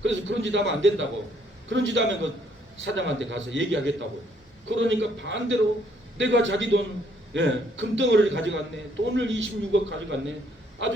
그래서 그런 짓 하면 안 된다고. 그런 짓 하면 그 사장한테 가서 얘기하겠다고. 그러니까 반대로 내가 자기 돈 금덩어리를 가져갔네. 돈을 26억 가져갔네.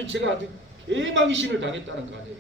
제가 아주 개망신을 당했다는 거 아니에요.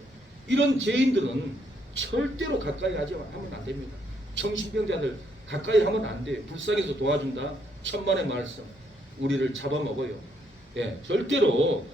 이런 죄인들은 절대로 가까이 하면 안 됩니다. 정신병자들 가까이 하면 안 돼요. 불쌍해서 도와준다. 천만의 말씀. 우리를 잡아먹어요. 절대로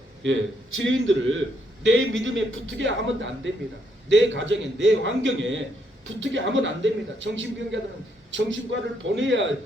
죄인들을 내 믿음에 붙게 하면 안 됩니다. 내 가정에 내 환경에 붙게 하면 안 됩니다. 정신병자들은 정신과를 보내야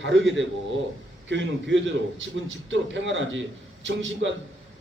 바르게 되고 교회는 교회대로 집은 집대로 평안하지.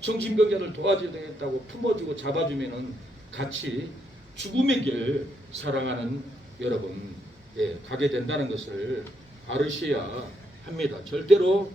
정신병자를 도와줘야 되겠다고 품어주고 잡아주면은 같이 죽음의 길 사랑하는 여러분 가게 된다는 것을 알으셔야 합니다. 절대로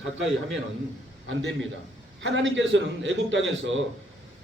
가까이 하면은 안 됩니다. 하나님께서는 애굽 땅에서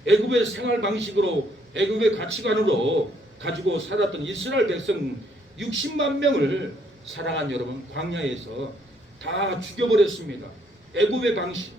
애굽의 생활 방식으로 애굽의 가치관으로 가지고 살았던 이스라엘 백성 60만 명을 사랑한 여러분 광야에서 다 죽여버렸습니다. 애굽의 방식,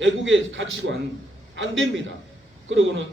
애굽의 가치관 안 됩니다. 그러고는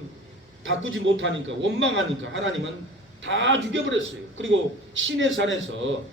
바꾸지 못하니까 원망하니까 하나님은 다 죽여버렸어요. 그리고 시내산에서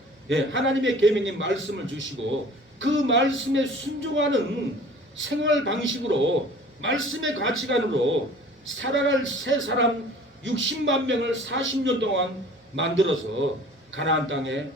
하나님의 계명의 말씀을 주시고 그 말씀에 순종하는 생활 방식으로 말씀의 가치관으로 살아갈 새 사람 60만 명을 40년 동안 만들어서 가나안 땅에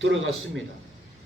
들어갔습니다.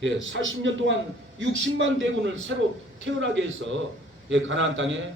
40년 동안 60만 대군을 새로 태어나게 해서 가나안 땅에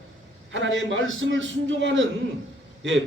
하나님의 말씀을 순종하는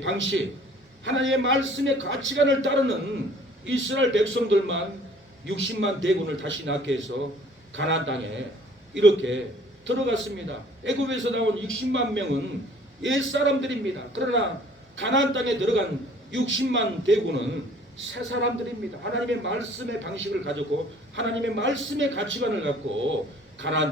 방식, 하나님의 말씀의 가치관을 따르는 이스라엘 백성들만 60만 대군을 다시 낳게 해서 가나안 땅에 이렇게 들어갔습니다. 애굽에서 나온 60만 명은 옛사람들입니다. 그러나 가나안 땅에 들어간 60만 대군은 새 사람들입니다. 하나님의 말씀의 방식을 가졌고 하나님의 말씀의 가치관을 갖고 가나안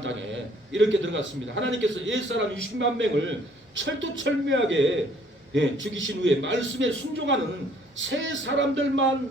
땅에 이렇게 들어갔습니다. 하나님께서 옛사람 60만 명을 철두철미하게 죽이신 후에 말씀에 순종하는 새 사람들만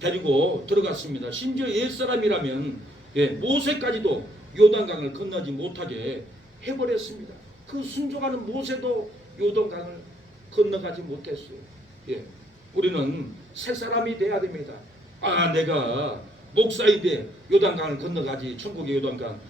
데리고 들어갔습니다. 심지어 옛사람이라면 모세까지도 요단강을 건너지 못하게 해버렸습니다. 그 순종하는 모세도 요단강을 건너가지 못했어요. 우리는 새 사람이 돼야 됩니다. 내가 목사인데 요단강을 건너가지 천국의 요단강.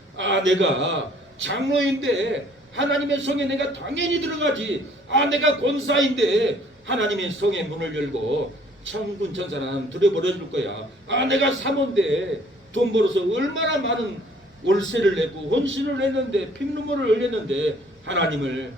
내가 장로인데 하나님의 성에 내가 당연히 들어가지. 내가 권사인데 하나님의 성의 문을 열고 천군 천사는 들여버려 줄 거야. 내가 사모인데 돈 벌어서 얼마나 많은 월세를 내고 헌신을 했는데 피눈물을 흘렸는데 하나님을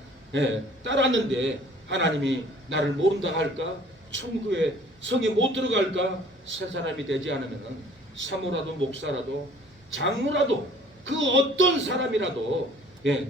따랐는데 하나님이 나를 모른다 할까? 천국의 성에 못 들어갈까? 새 사람이 되지 않으면 사모라도 목사라도 장로라도 그 어떤 사람이라도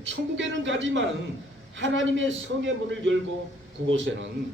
천국에는 가지만은 하나님의 성의 문을 열고 그곳에는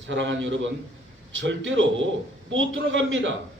사랑하는 여러분 절대로 못 들어갑니다.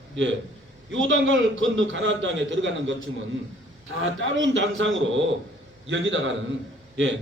요단강을 건너 가나안 땅에 들어가는 것쯤은 다 따놓은 단상으로 여기다가는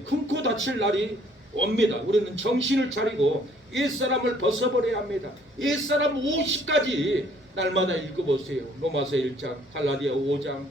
금코 다칠 날이 옵니다. 우리는 정신을 차리고 옛사람을 벗어버려야 합니다. 옛사람 50가지 날마다 읽어보세요. 로마서 1장, 갈라디아 5장,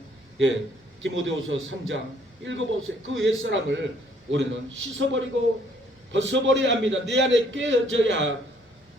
디모데후서 3장 읽어보세요. 그 옛사람을 우리는 씻어버리고 벗어버려야 합니다. 내 안에 깨어져야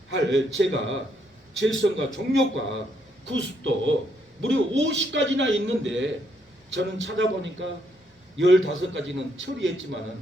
할 죄가 죄성과 종욕과 구습도 무려 50가지나 있는데 저는 찾아보니까 15가지는 처리했지만은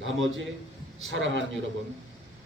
나머지 사랑하는 여러분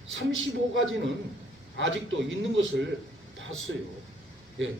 35가지는 아직도 있는 것을 봤어요.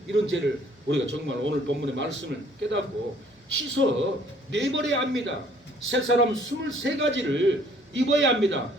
이런 죄를 우리가 정말 오늘 본문의 말씀을 깨닫고 씻어 내버려야 합니다. 새 사람 23가지를 입어야 합니다.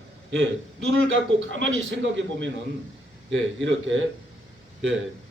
눈을 감고 가만히 생각해 보면은 이렇게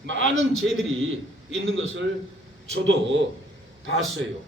많은 죄들이 있는 것을 저도 봤어요.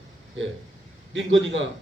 민건이가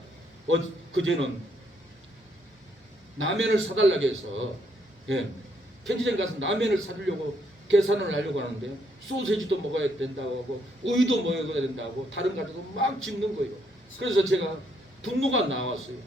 그제는 라면을 사달라고 해서 편의점 가서 라면을 사주려고 계산을 하려고 하는데 소세지도 먹어야 된다고 하고 우유도 먹어야 된다고 다른 가지도 막 짚는 거예요. 그래서 제가 분노가 나왔어요.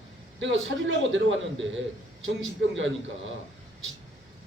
내가 사주려고 데려왔는데 정신병자니까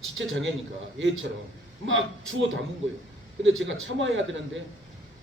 지체장애니까 얘처럼 막 주워 담은 거예요. 근데 제가 참아야 되는데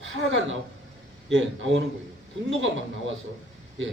화가 나오는 거예요. 분노가 막 나와서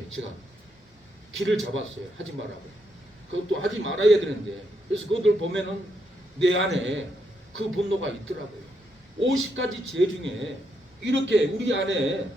제가 길을 잡았어요. 하지 말라고. 그것도 하지 말아야 되는데 그래서 그것들 보면은 내 안에 그 분노가 있더라고요. 50가지 죄 중에 이렇게 우리 안에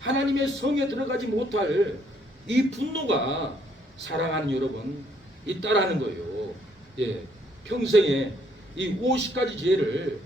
하나님의 성에 들어가지 못할 이 분노가 사랑하는 여러분 있다라는 거예요. 평생에 이 50가지 죄를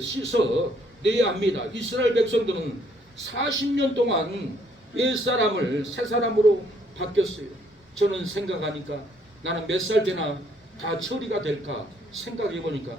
씻어 내야 합니다. 이스라엘 백성들은 40년 동안 옛사람을 새사람으로 바뀌었어요. 저는 생각하니까 나는 몇 살 되나 다 처리가 될까 생각해 보니까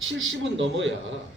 70은 넘어야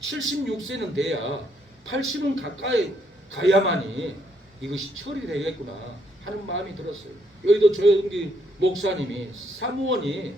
76세는 돼야 80은 가까이 가야만이 이것이 처리되겠구나 하는 마음이 들었어요. 여기도 조영기 목사님이 사무원이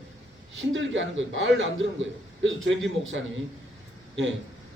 힘들게 하는 거예요. 말도 안 듣는 거예요. 그래서 조영기 목사님이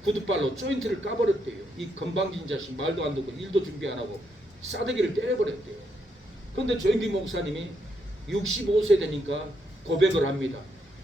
구두발로 조인트를 까버렸대요. 이 건방진 자식 말도 안 듣고 일도 준비 안 하고 싸대기를 때려버렸대요. 그런데 조영기 목사님이 65세 되니까 고백을 합니다.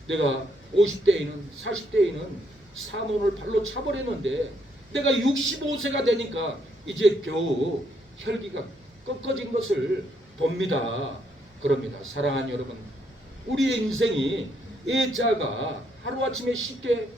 내가 50대에는 40대에는 사모를 발로 차버렸는데 내가 65세가 되니까 이제 겨우 혈기가 꺾어진 것을 봅니다. 그럽니다. 사랑하는 여러분, 우리의 인생이 예자가 하루아침에 쉽게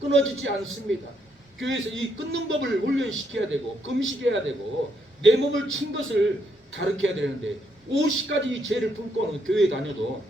끊어지지 않습니다. 교회에서 이 끊는 법을 훈련시켜야 되고 금식해야 되고 내 몸을 친 것을 가르쳐야 되는데 50가지 죄를 품고는 교회 다녀도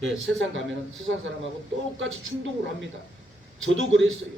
세상 가면 세상 사람하고 똑같이 충동을 합니다. 저도 그랬어요.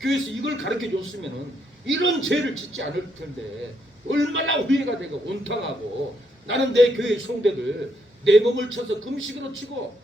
교회에서 이걸 가르쳐 줬으면 이런 죄를 짓지 않을 텐데 얼마나 후회가 되고 온탕하고 나는 내 교회 성도들 내 몸을 쳐서 금식으로 치고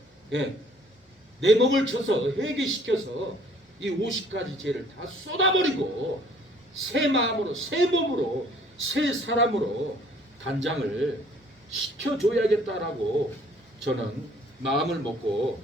내 몸을 쳐서 회개시켜서 이 50가지 죄를 다 쏟아버리고 새 마음으로 새 몸으로 새 사람으로 단장을 시켜줘야겠다라고 저는 마음을 먹고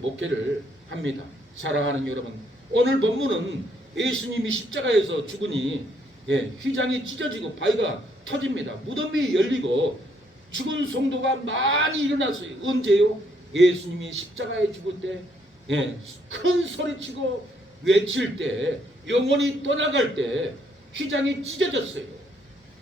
목회를 합니다. 사랑하는 여러분, 오늘 본문은 예수님이 십자가에서 죽으니 휘장이 찢어지고 바위가 터집니다. 무덤이 열리고 죽은 성도가 많이 일어났어요. 언제요? 예수님이 십자가에 죽을 때 큰 소리치고 외칠 때 영혼이 떠나갈 때 휘장이 찢어졌어요.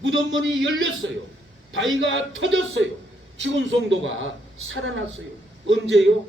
무덤문이 열렸어요. 바위가 터졌어요. 죽은 성도가 살아났어요. 언제요?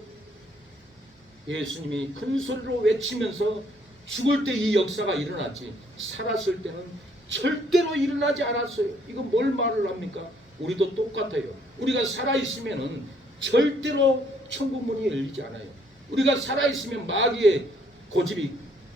예수님이 큰 소리로 외치면서 죽을 때 이 역사가 일어났지 살았을 때는 절대로 일어나지 않았어요. 이거 뭘 말을 합니까? 우리도 똑같아요. 우리가 살아있으면 절대로 천국문이 열리지 않아요. 우리가 살아있으면 마귀의 고집이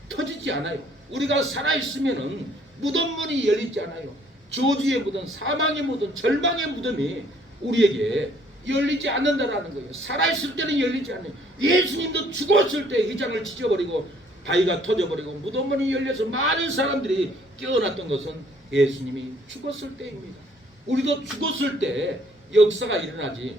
터지지 않아요. 우리가 살아있으면 무덤문이 열리지 않아요. 저주의 무덤, 사망의 무덤, 절망의 무덤이 우리에게 열리지 않는다라는 거예요. 살아있을 때는 열리지 않아요. 예수님도 죽었을 때 휘장을 찢어버리고 바위가 터져버리고 무덤문이 열려서 많은 사람들이 깨어났던 것은 예수님이 죽었을 때입니다. 우리도 죽었을 때 역사가 일어나지,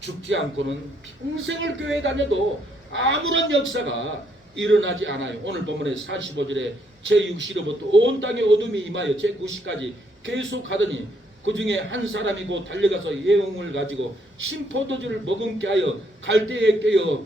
죽지 않고는 평생을 교회 다녀도 아무런 역사가 일어나지 않아요. 오늘 본문의 45절에 제6시로부터 온 땅에 어둠이 임하여 제9시까지 계속 가더니 그 중에 한 사람이 곧 달려가서 예언을 가지고 신포도주를 머금게 하여 갈대에 깨어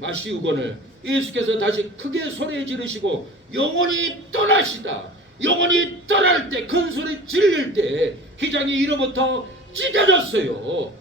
마시우거늘 예수께서 다시 크게 소리 지르시고 영원히 떠나시다. 영원히 떠날 때, 큰 소리 질릴 때 휘장이 이로부터 찢어졌어요.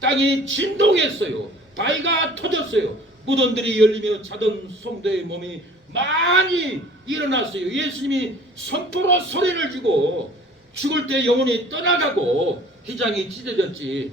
땅이 진동했어요. 바위가 터졌어요. 무덤들이 열리며 자던 성도의 몸이 많이 일어났어요. 예수님이 선포로 소리를 지고 죽을 때 영혼이 떠나가고 휘장이 찢어졌지.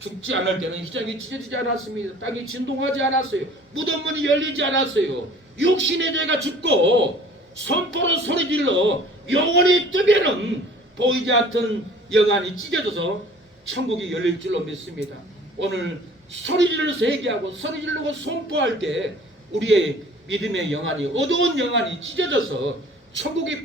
죽지 않을 때는 휘장이 찢어지지 않았습니다. 땅이 진동하지 않았어요. 무덤문이 열리지 않았어요. 육신의 죄가 죽고 선포로 소리질러 영혼이 뜨면은 보이지 않던 영안이 찢어져서 천국이 열릴 줄로 믿습니다. 오늘 소리질러서 얘기하고 소리지르고 선포할 때 우리의 믿음의 영안이, 어두운 영안이 찢어져서 천국이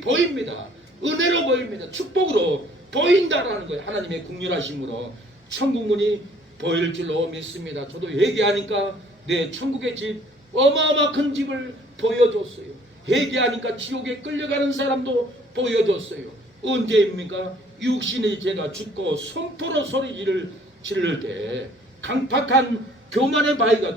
보입니다. 은혜로 보입니다. 축복으로 보인다라는 거예요. 하나님의 긍휼하심으로 천국문이 보일 줄로 믿습니다. 저도 회개하니까 내 천국의 집, 어마어마 큰 집을 보여줬어요. 회개하니까 지옥에 끌려가는 사람도 보여줬어요. 언제입니까? 육신의 죄가 죽고 선포로 소리를 지를 때 강팍한 교만의 바위가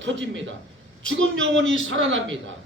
터집니다. 죽은 영혼이 살아납니다.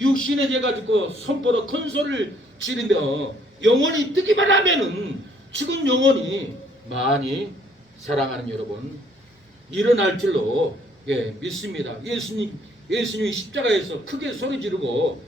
육신의 죄가 죽고 선포로 큰 소리를 지르며 영혼이 뜨기만 하면은 죽은 영혼이 많이 사랑하는 여러분 일어날 줄로 믿습니다. 예수님이 십자가에서 크게 소리 지르고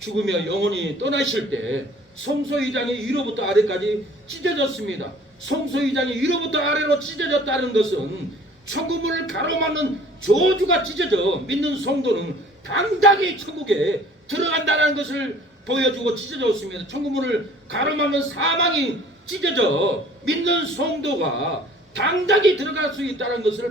죽으며 영혼이 떠나실 때 성소휘장이 위로부터 아래까지 찢어졌습니다. 성소휘장이 위로부터 아래로 찢어졌다는 것은 천국문을 가로막는 저주가 찢어져 믿는 성도는 당당히 천국에 들어간다는 것을 보여주고 찢어졌습니다. 천국문을 가로막는 사망이 찢어져 믿는 성도가 당당히 들어갈 수 있다는 것을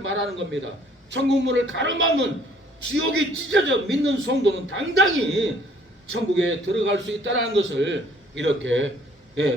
말하는 겁니다. 천국문을 가로막는 지옥이 찢어져 믿는 성도는 당당히 천국에 들어갈 수 있다는 것을 이렇게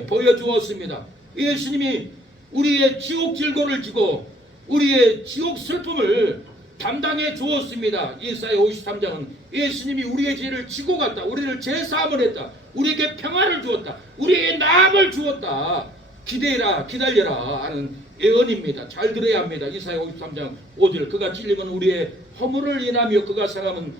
보여주었습니다. 예수님이 우리의 지옥 질고를 지고 우리의 지옥 슬픔을 담당해 주었습니다. 이사야 53장은 예수님이 우리의 죄를 지고 갔다. 우리를 죄사함을 했다. 우리에게 평안을 주었다. 우리에게 나음을 주었다. 기대라 기다려라 하는 예언입니다. 잘 들어야 합니다. 이사야 53장 5절 그가 찔림은 우리의 허물을 인하며 그가 상함은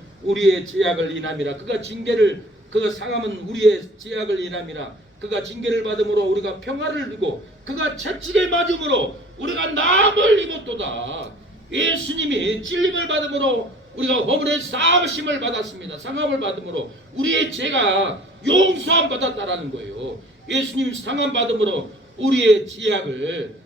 우리의 죄악을 인함이라. 그가 상함은 우리의 죄악을 인함이라. 그가 징계를 받음으로 우리가 평화를 누리고 그가 채찍에 맞음으로 우리가 나음을 입었도다. 예수님이 찔림을 받음으로 우리가 허물의 사하심을 받았습니다. 상함을 받음으로 우리의 죄가 용서함 받았다라는 거예요. 예수님이 상함 받음으로 우리의 죄악을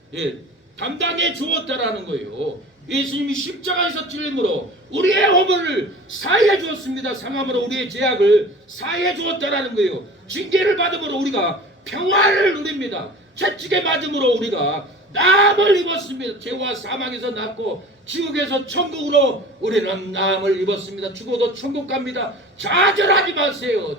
담당해 주었다라는 거예요. 예수님이 십자가에서 찔림으로 우리의 허물을 사해 주었습니다. 상함으로 우리의 죄악을 사해 주었다라는 거예요. 징계를 받음으로 우리가 평화를 누립니다. 채찍에 맞음으로 우리가 나음을 입었습니다. 죄와 사망에서 낫고 지옥에서 천국으로 우리는 나음을 입었습니다. 죽어도 천국 갑니다. 좌절하지 마세요.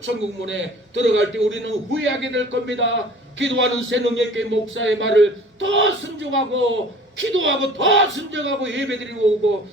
천국문에 들어갈 때 우리는 후회하게 될 겁니다. 기도하는 새능력계 목사의 말을 더 순종하고 기도하고 더 순종하고 예배드리고 오고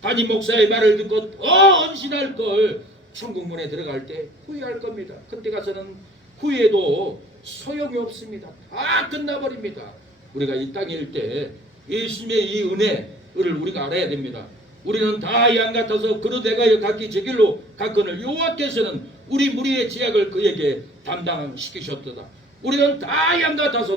담임 목사의 말을 듣고 더 헌신할 걸 천국문에 들어갈 때 후회할 겁니다. 그때 가서는 후회도 소용이 없습니다. 다 끝나버립니다. 우리가 이 땅일 때 예수님의 이 은혜를 우리가 알아야 됩니다. 우리는 다 양 같아서 그릇대가여 각기 제 길로 갔거늘 여호와께서는 우리 무리의 죄악을 그에게 담당시키셨도다. 우리는 다 양 같아서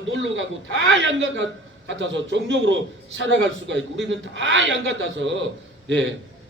놀러가고 다 양 같아서 종족으로 살아갈 수가 있고 우리는 다 양 같아서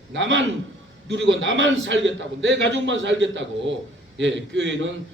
나만 누리고 나만 살겠다고 내 가족만 살겠다고 교회는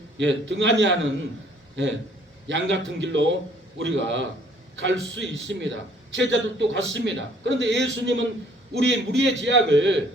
등한히 하는 양 같은 길로 우리가 갈 수 있습니다. 제자들도 같습니다. 그런데 예수님은 우리의 무리의 죄악을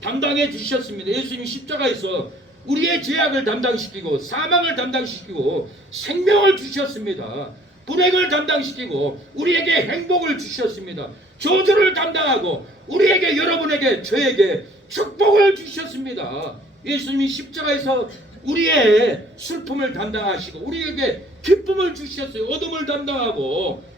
담당해 주셨습니다. 예수님 십자가에서 우리의 죄악을 담당시키고 사망을 담당시키고 생명을 주셨습니다. 불행을 담당시키고 우리에게 행복을 주셨습니다. 저주를 담당하고 우리에게 여러분에게 저에게 축복을 주셨습니다. 예수님이 십자가에서 우리의 슬픔을 담당하시고 우리에게 기쁨을 주셨어요. 어둠을 담당하고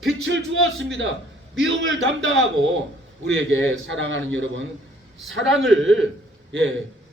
빛을 주었습니다. 미움을 담당하고 우리에게 사랑하는 여러분 사랑을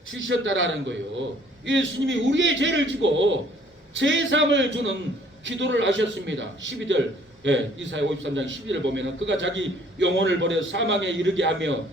주셨다라는 거예요. 예수님이 우리의 죄를 지고 제사함을 주는 기도를 하셨습니다. 12절 이사야 53장 12절 보면은 그가 자기 영혼을 버려 사망에 이르게 하며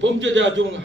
범죄자 중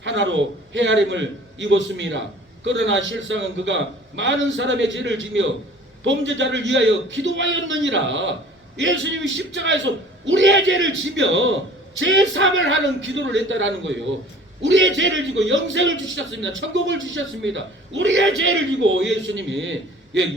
하나로 헤아림을 입었습니다. 그러나 실상은 그가 많은 사람의 죄를 지며 범죄자를 위하여 기도하였느니라. 예수님이 십자가에서 우리의 죄를 지며 제사함을 하는 기도를 했다라는 거예요. 우리의 죄를 지고 영생을 주셨습니다. 천국을 주셨습니다. 우리의 죄를 지고 예수님이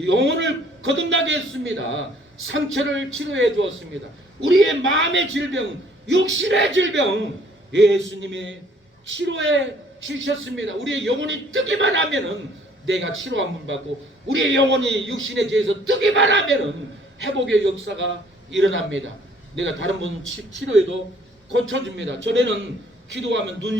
영혼을 거듭나게 했습니다. 상처를 치료해 주었습니다. 우리의 마음의 질병, 육신의 질병 예수님이 치료해 주셨습니다. 우리의 영혼이 뜨기만 하면은 내가 치료함을 받고 우리의 영혼이 육신의 죄에서 뜨기만 하면은 회복의 역사가 일어납니다. 내가 다른 분 치료해도 고쳐줍니다. 전에는 기도하면 눈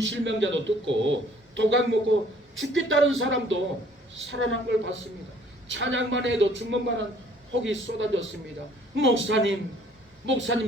실명자도 뜯고 독약 먹고 죽겠다는 사람도 살아난 걸 봤습니다. 찬양만 해도 죽는만한 혹이 쏟아졌습니다. 목사님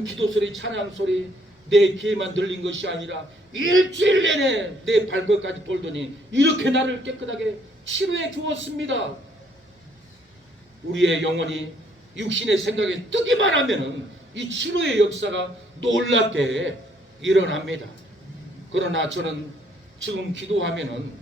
기도 소리 찬양 소리 내 귀에만 들린 것이 아니라 일주일 내내 내 발걸까지 돌더니 이렇게 나를 깨끗하게 치료해 주었습니다. 우리의 영혼이 육신의 생각에 뜨기만 하면은 이 치료의 역사가 놀랍게 일어납니다. 그러나 저는 지금 기도하면은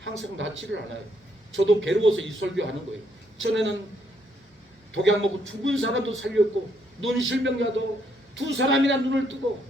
항상 낫지를 않아요. 저도 괴로워서 이 설교하는 거예요. 전에는 독약 먹고 죽은 사람도 살렸고 눈 실명자도 두 사람이나 눈을 뜨고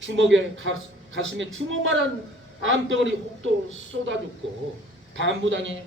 주먹에 가슴에 주먹만한 암덩어리 혹도 쏟아졌고 반무당에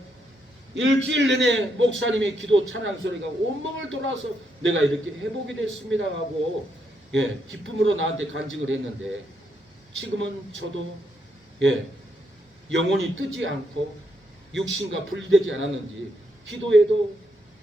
일주일 내내 목사님의 기도 찬양 소리가 온몸을 돌아서 내가 이렇게 회복이 됐습니다 하고 기쁨으로 나한테 간증을 했는데 지금은 저도 영혼이 뜨지 않고 육신과 분리되지 않았는지 기도해도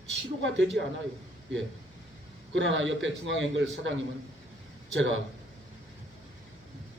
치료가 되지 않아요. 그러나 옆에 중앙연결 사장님은 제가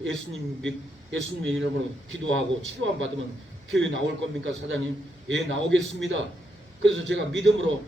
예수님의 이름으로 기도하고 치료함 받으면 교회 나올 겁니까 사장님? 나오겠습니다. 그래서 제가 믿음으로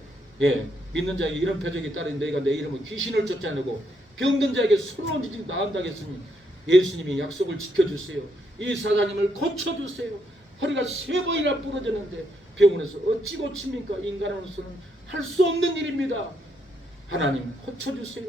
믿는 자에게 이런 표적이 따르니 내가 내 이름으로 귀신을 쫓아내고 병든 자에게 손을 얹지 나은다 했으니 예수님이 약속을 지켜주세요. 이 사장님을 고쳐주세요. 허리가 3번이나 부러졌는데 병원에서 어찌 고칩니까? 인간으로서는 할 수 없는 일입니다. 하나님 고쳐주세요.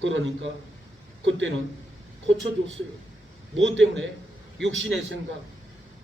그러니까 그때는 고쳐줬어요. 무엇 때문에? 육신의 생각,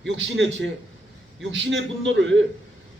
육신의 죄, 육신의 분노를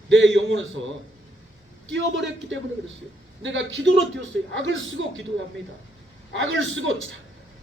내 영혼에서 띄어버렸기 때문에 그랬어요. 내가 기도로 띄었어요. 악을 쓰고 기도합니다. 악을 쓰고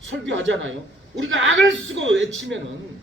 설교하잖아요. 우리가 악을 쓰고 외치면은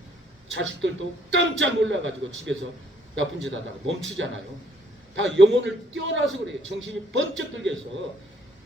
자식들도 깜짝 놀라가지고 집에서 나쁜 짓 하다가 멈추잖아요. 다 영혼을 띄어놔서 그래요. 정신이 번쩍 들게 해서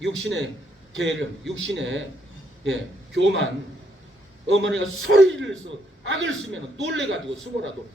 육신의 게으름, 육신의 교만, 어머니가 소리를 해서 악을 쓰면 놀래가지고 숨어라도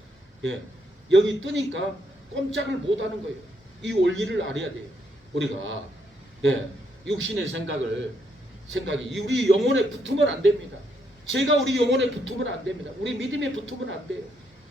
여기 뜨니까 꼼짝을 못하는 거예요. 이 원리를 알아야 돼요. 우리가 육신의 생각이 우리 영혼에 붙으면 안 됩니다. 죄가 우리 영혼에 붙으면 안 됩니다. 우리 믿음에 붙으면 안 돼요.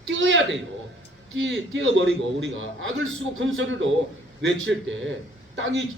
띄어야 돼요. 띄어버리고 우리가 악을 쓰고 큰 소리로 외칠 때 땅이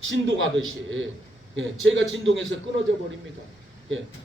진동하듯이 죄가 진동해서 끊어져 버립니다.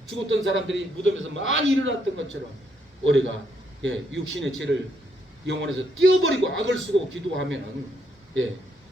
죽었던 사람들이 무덤에서 많이 일어났던 것처럼 우리가 육신의 죄를 영혼에서 띄어버리고 악을 쓰고 기도하면은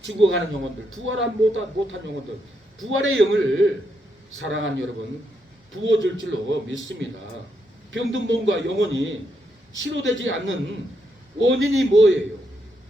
죽어가는 영혼들, 부활한 못한 영혼들, 부활의 영을 사랑하는 여러분 부어줄 줄로 믿습니다. 병든 몸과 영혼이 치료되지 않는 원인이 뭐예요?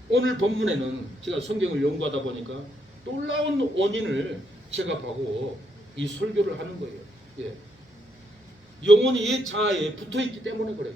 오늘 본문에는 제가 성경을 연구하다 보니까 놀라운 원인을 제가 보고 이 설교를 하는 거예요. 영혼이 옛 자아에 붙어있기 때문에 그래요.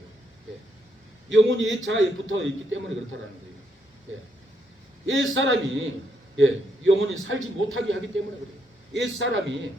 영혼이 옛 자아에 붙어있기 때문에 그렇다라는 거예요. 옛 사람이 영혼이 살지 못하게 하기 때문에 그래요. 옛 사람이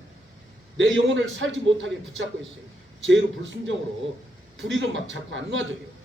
내 영혼을 살지 못하게 붙잡고 있어요. 죄로 불순종으로 불의로 막 자꾸 안 놔줘요.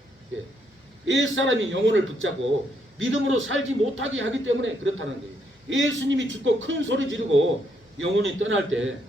옛사람이 영혼을 붙잡고 믿음으로 살지 못하게 하기 때문에 그렇다는 거예요. 예수님이 죽고 큰 소리 지르고 영혼이 떠날 때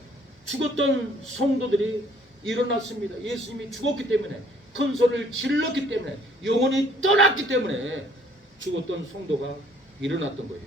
죽었던 성도들이 일어났습니다. 예수님이 죽었기 때문에, 큰 소리를 질렀기 때문에, 영혼이 떠났기 때문에 죽었던 성도가 일어났던 거예요.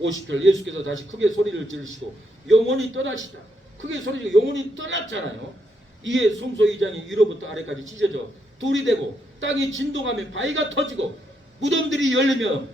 50절 예수께서 다시 크게 소리를 지르시고 영혼이 떠나시다. 크게 소리 지르고 영혼이 떠났잖아요. 이에 성소의장이 위로부터 아래까지 찢어져 돌이 되고 땅이 진동하며 바위가 터지고 무덤들이 열리며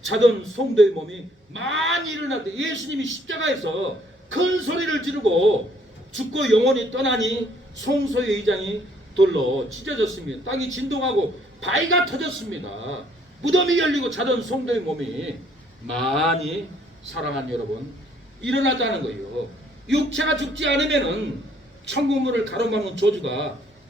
자던 성도의 몸이 많이 일어났대. 예수님이 십자가에서 큰 소리를 지르고 죽고 영혼이 떠나니 성소의 의장이 돌로 찢어졌습니다. 땅이 진동하고 바위가 터졌습니다. 무덤이 열리고 자던 성도의 몸이 많이, 사랑하는 여러분, 일어났다는 거예요. 육체가 죽지 않으면은 천국문을 가로막는 저주가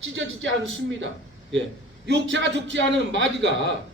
찢어지지 않습니다. 예. 육체가 죽지 않은 마귀가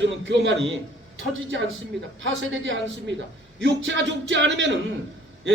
주는 교만이 터지지 않습니다. 파쇄되지 않습니다. 육체가 죽지 않으면은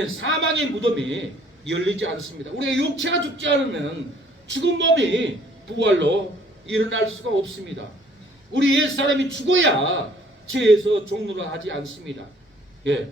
사망의 무덤이 열리지 않습니다. 우리의 육체가 죽지 않으면 죽은 몸이 부활로 일어날 수가 없습니다. 우리 옛사람이 죽어야 죄에서 종로를 하지 않습니다.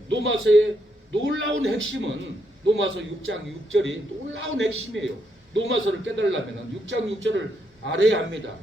로마서의 놀라운 핵심은 로마서 6장 6절이 놀라운 핵심이에요. 로마서를 깨달으려면 6장 6절을 알아야 합니다.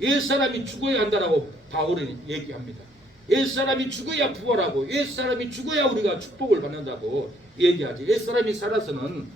옛사람이 죽어야 한다라고 바울은 얘기합니다. 옛사람이 죽어야 부활하고 옛사람이 죽어야 우리가 축복을 받는다고 얘기하지. 옛사람이 살아서는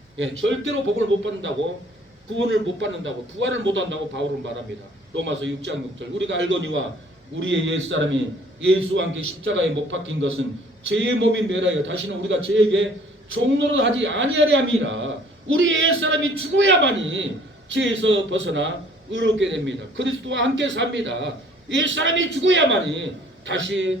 절대로 복을 못 받는다고, 구원을 못 받는다고, 부활을 못 한다고 바울은 말합니다. 로마서 6장 6절 우리가 알거니와 우리의 옛사람이 예수와 함께 십자가에 못 박힌 것은 죄의 몸이 멸하여 다시는 우리가 죄에게 종노릇 하지 아니하려 함이라. 우리의 옛사람이 죽어야만이 죄에서 벗어나 의롭게 됩니다. 그리스도와 함께 삽니다. 옛사람이 죽어야만이 다시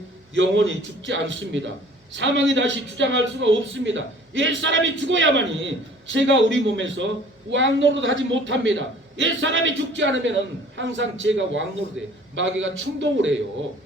영원히 죽지 않습니다. 사망이 다시 주장할 수가 없습니다. 옛사람이 죽어야만이 죄가 우리 몸에서 왕노릇하지 못합니다. 옛사람이 죽지 않으면 항상 죄가 왕노릇해, 마귀가 충동을 해요.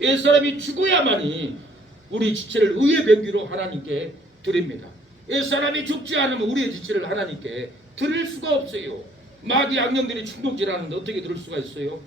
옛사람이 죽어야만이 우리 지체를 의의 병기로 하나님께 드립니다. 옛사람이 죽지 않으면 우리의 지체를 하나님께 드릴 수가 없어요. 마귀 악령들이 충동질하는데 어떻게 들을 수가 있어요?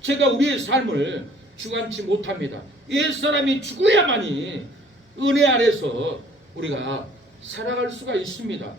제가 우리의 삶을 주관치 못합니다. 옛사람이 죽어야만이 은혜 안에서 우리가 살아갈 수가 있습니다.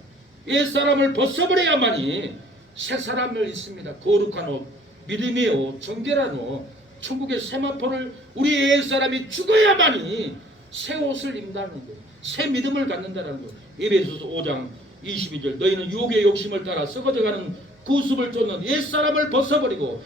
옛사람을 벗어버려야만이 새 사람을 있습니다. 거룩한 옷, 믿음의 옷, 정결한 옷, 천국의 세마포를 우리의 옛사람이 죽어야만이 새 옷을 입는다는 거예요. 새 믿음을 갖는다는 거예요. 에베소서 5장 22절 너희는 유혹의 욕심을 따라 썩어져가는 구습을 쫓는 옛사람을 벗어버리고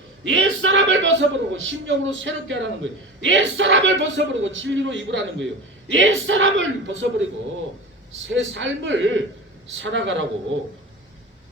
심령으로 새롭게 하라는 거예요. 옛사람을 벗어버리고 진리로 입으라는 거예요. 옛사람을 벗어버리고 새 삶을 살아가라고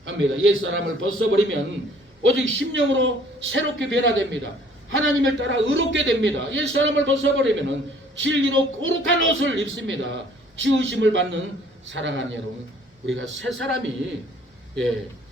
합니다. 옛사람을 벗어버리면 오직 심령으로 새롭게 변화됩니다. 하나님을 따라 의롭게 됩니다. 옛사람을 벗어버리면 진리로 거룩한 옷을 입습니다. 지으심을 받는 사랑하는 여러분, 우리가 새 사람이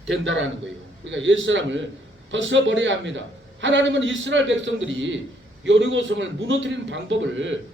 된다라는 거예요. 우리가 옛사람을 벗어버려야 합니다. 하나님은 이스라엘 백성들이 여리고성을 무너뜨리는 방법을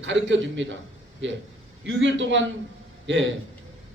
가르쳐 줍니다. 6일 동안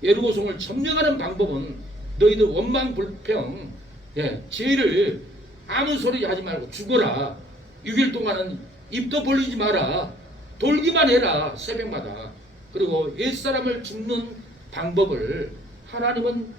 여리고성을 점령하는 방법은 너희들 원망 불평 죄를 아무 소리 하지 말고 죽어라. 6일 동안은 입도 벌리지 마라. 돌기만 해라. 새벽마다. 그리고 옛사람을 죽는 방법을 하나님은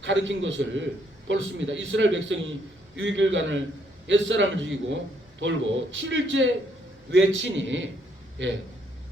가르친 것을 볼습니다. 이스라엘 백성이 6일간을 옛사람을 죽이고 돌고 7일째 외치니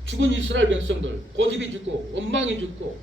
죽은 이스라엘 백성들, 고집이 죽고 원망이 죽고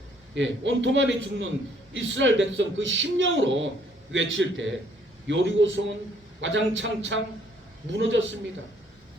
온통함이 죽는 이스라엘 백성 그 심령으로 외칠 때 여리고성은 와장창창 무너졌습니다.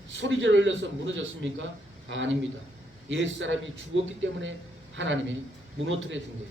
소리를 흘려서 무너졌습니까? 아닙니다. 옛사람이 죽었기 때문에 하나님이 무너뜨려 준 거예요.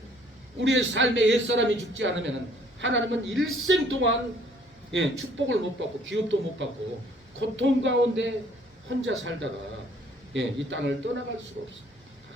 우리의 삶에 옛사람이 죽지 않으면 하나님은 일생 동안 축복을 못 받고 기업도 못 받고 고통 가운데 혼자 살다가 이 땅을 떠나갈 수가 없어요.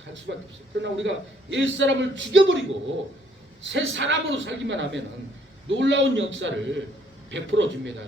갈 수밖에 없어요. 그러나 우리가 옛사람을 죽여버리고 새 사람으로 살기만 하면 놀라운 역사를 베풀어 줍니다.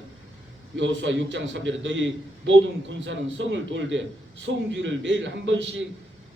여호수아 6장 3절에 너희 모든 군사는 성을 돌되 성주를 매일 한 번씩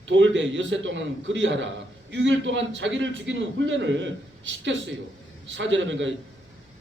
돌되 여세 동안 그리하라. 6일 동안 자기를 죽이는 훈련을 시켰어요. 4절에 보니까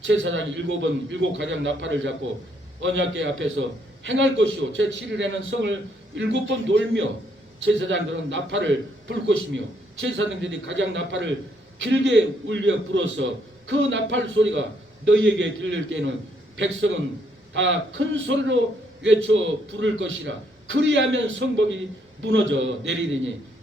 제사장이 일곱 가장 나팔을 잡고 언약궤 앞에서 행할 것이요 제7일에는 성을 7번 돌며 제사장들은 나팔을 불 것이며 제사장들이 가장 나팔을 길게 울려 불어서 그 나팔 소리가 너희에게 들릴 때에는 백성은 다 큰 소리로 외쳐 부를 것이라. 그리하면 성벽이 무너져 내리리니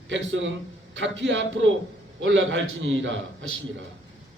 백성은 각기 앞으로 올라갈지니라 하시니라.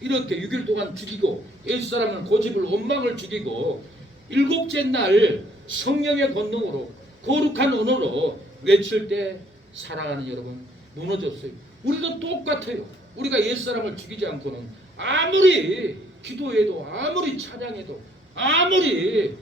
이렇게 6일 동안 죽이고 옛사람은 고집을 원망을 죽이고 일곱째 날 성령의 권능으로 거룩한 언어로 외칠 때 사랑하는 여러분 무너졌어요. 우리도 똑같아요. 우리가 옛사람을 죽이지 않고는 아무리 기도해도 아무리 찬양해도 아무리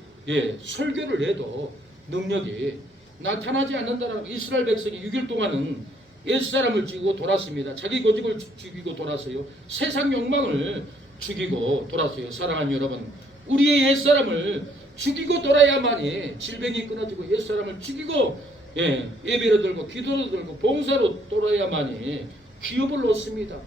설교를 해도 능력이 나타나지 않는다라는. 이스라엘 백성이 6일 동안은 옛사람을 죽이고 돌았습니다. 자기 고집을 죽이고 돌았어요. 세상 욕망을 죽이고 돌았어요. 사랑하는 여러분, 우리의 옛사람을 죽이고 돌아야만이 질병이 끊어지고 옛사람을 죽이고 예배로 들고 기도로 들고 봉사로 돌아야만이 기업을 얻습니다.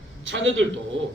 자녀들도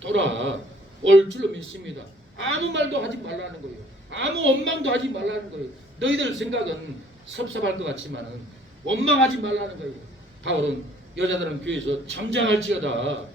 돌아올 줄로 믿습니다. 아무 말도 하지 말라는 거예요. 아무 원망도 하지 말라는 거예요. 너희들 생각은 섭섭할 것 같지만은 원망하지 말라는 거예요. 바울은 여자들은 교회에서 잠잠할지어다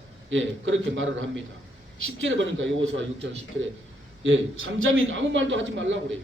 그렇게 말을 합니다. 10절에 보니까 여호수아 6장 10절에 잠잠히 아무 말도 하지 말라고 그래요.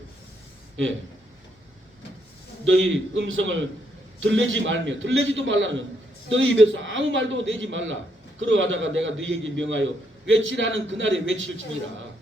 너희 음성을 들리지 말며 들리지도 말라는 너희 입에서 아무 말도 내지 말라. 그러하다가 내가 너희에게 명하여 외치라는 그날에 외칠지니라.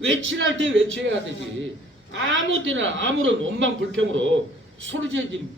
외칠할 때 외쳐야 되지. 아무 때나 아무런 원망 불평으로 소리지지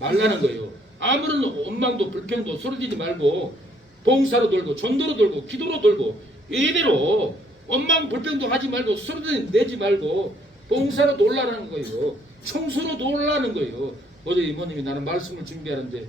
말라는 거예요. 아무런 원망도 불평도 소리지지 말고 봉사로 돌고 전도로 돌고 기도로 돌고 예배로 원망 불평도 하지 말고 소리 내지 말고 봉사로 놀라는 거예요. 청소로 놀라는 거예요. 어제 이모님이 나는 말씀을 준비하는데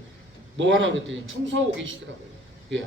뭐 하나 그랬더니 청소하고 계시더라고요.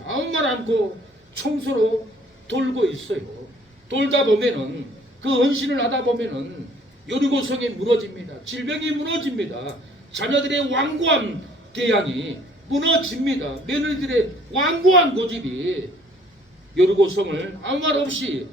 아무 말 않고 청소로 돌고 있어요. 돌다 보면은 그 헌신을 하다 보면은 여리고성이 무너집니다. 질병이 무너집니다. 자녀들의 완고한 대양이 무너집니다. 며느리들의 완고한 고집이 여리고성을 아무 말 없이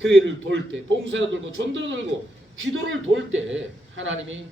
교회를 돌 때, 봉사를 돌고 전도를 돌고 기도를 돌 때 하나님이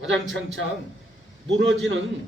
와장창창 무너지는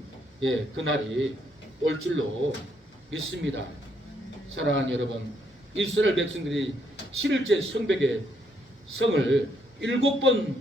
그날이 올 줄로 믿습니다. 사랑하는 여러분, 이스라엘 백성들이 7일째 성벽에 성을 7번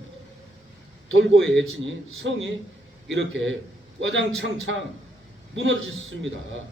돌고 외치니 성이 이렇게 와장창창 무너졌습니다.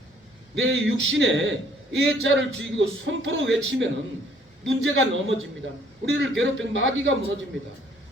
내 육신에 예자를 죽이고 선포로 외치면은 문제가 넘어집니다. 우리를 괴롭히는 마귀가 무너집니다.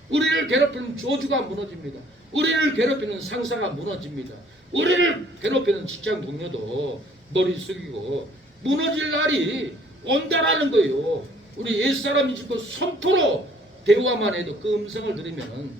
우리를 괴롭히는 조주가 무너집니다. 우리를 괴롭히는 상사가 무너집니다. 우리를 괴롭히는 직장 동료도 머리 숙이고 무너질 날이 온다라는 거예요. 우리 옛사람이 짓고 선포로 대화만 해도 그 음성을 들으면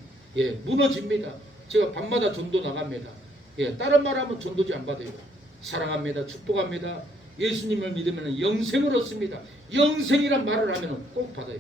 무너집니다. 제가 밤마다 전도 나갑니다. 다른 말하면 전도지 안 받아요. 사랑합니다. 축복합니다. 예수님을 믿으면 영생을 얻습니다. 영생이란 말을 하면 꼭 받아요.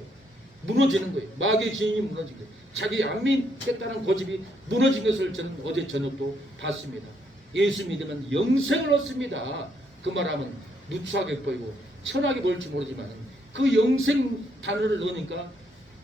무너지는 거예요. 마귀의 진이 무너진 거예요. 자기 안 믿겠다는 고집이 무너진 것을 저는 어제 저녁도 봤습니다. 예수 믿으면 영생을 얻습니다. 그 말하면 누추하게 보이고 천하게 보일지 모르지만 그 영생 단어를 넣으니까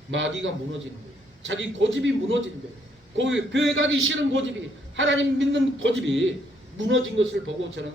마귀가 무너지는 거예요. 자기 고집이 무너지는 거예요. 교회 가기 싫은 고집이, 하나님 믿는 고집이 무너진 것을 보고 저는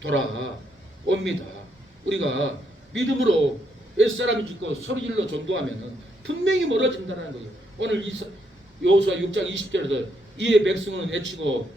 돌아옵니다. 우리가 믿음으로 옛사람이 죽고 소리질러 전도하면 분명히 멀어진다는 거예요. 오늘 여호수아 6장 20절에서 이에 백성은 외치고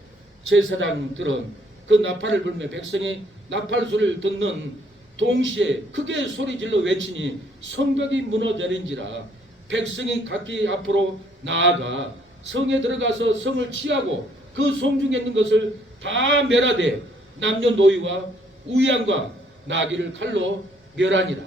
제사장들은 그 나팔을 불며 백성이 나팔 소리를 듣는 동시에 크게 소리질러 외치니 성벽이 무너져린지라. 백성이 각기 앞으로 나아가 성에 들어가서 성을 취하고 그 성 중에 있는 것을 다 멸하되 남녀노이와 우양과 나귀를 칼로 멸하니라.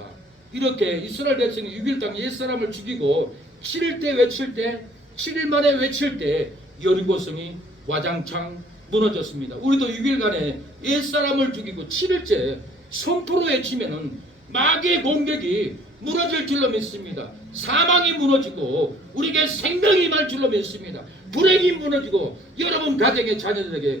이렇게 이스라엘 백성이 6일 동안 옛사람을 죽이고 7일 때 외칠 때 7일 만에 외칠 때 여리고성이 와장창 무너졌습니다. 우리도 6일간에 옛사람을 죽이고 7일째 선포로 외치면은 마귀의 공격이 무너질 줄로 믿습니다. 사망이 무너지고 우리에게 생명이 임할 줄로 믿습니다. 불행이 무너지고 여러분 가정의 자녀들에게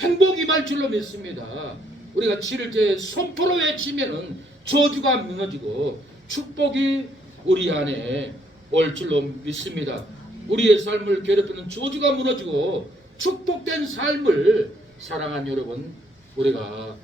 행복이 임할 줄로 믿습니다. 우리가 7일째 선포로 외치면은 저주가 무너지고 축복이 우리 안에 올 줄로 믿습니다. 우리의 삶을 괴롭히는 저주가 무너지고 축복된 삶을 사랑하는 여러분 우리가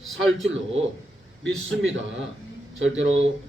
살 줄로 믿습니다. 절대로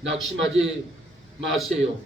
낙심하지 마세요.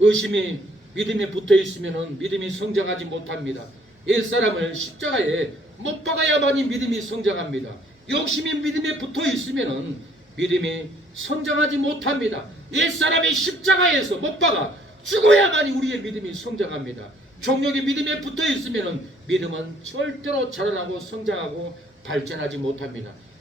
의심이 믿음에 붙어 있으면 믿음이 성장하지 못합니다. 옛사람을 십자가에 못 박아야만이 믿음이 성장합니다. 욕심이 믿음에 붙어 있으면 믿음이 성장하지 못합니다. 옛사람이 십자가에서 못 박아 죽어야만이 우리의 믿음이 성장합니다. 종력이 믿음에 붙어 있으면 믿음은 절대로 자라나고 성장하고 발전하지 못합니다.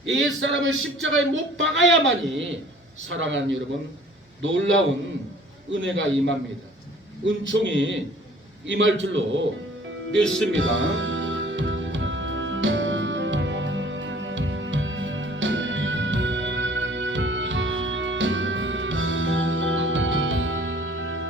옛사람을 십자가에 못 박아야만이 사랑하는 여러분 놀라운 은혜가 임합니다. 은총이 임할 줄로 믿습니다.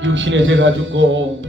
육신의 죄가 죽고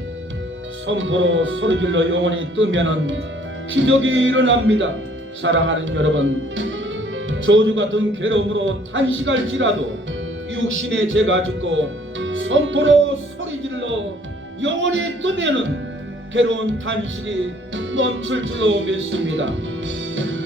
선포로 소리질러 영원히 뜨면은 기적이 일어납니다. 사랑하는 여러분, 저주 같은 괴로움으로 탄식할지라도 육신의 죄가 죽고 선포로 소리질러 영원히 뜨면은 괴로운 탄식이 멈출 줄로 믿습니다.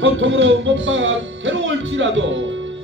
고통으로 못 박아 괴로울지라도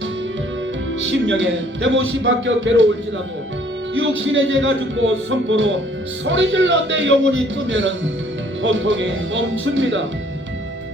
심령에 대못이 박혀 괴로울지라도 육신의 죄가 죽고 선포로 소리질러 내 영혼이 뜨면은 고통이 멈춥니다.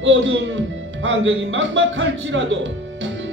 어두운 환경이 막막할지라도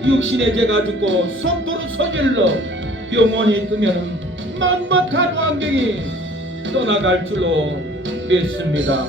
육신의 죄가 죽고 선포로 소리질러 영혼이 뜨면은 막막한 환경이 떠나갈 줄로 믿습니다.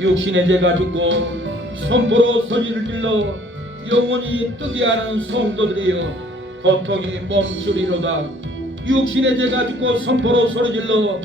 육신의 죄가 죽고 선포로 소리를 질러 영혼이 뜨게 하는 성도들이여 고통이 멈추리로다. 육신의 죄가 죽고 선포로 소리질러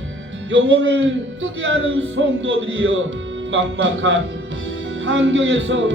영혼을 뜨게 하는 성도들이여 막막한 환경에서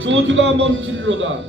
저주가 멈추리로다.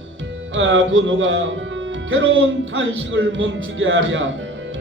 그 누가 괴로운 탄식을 멈추게 하랴.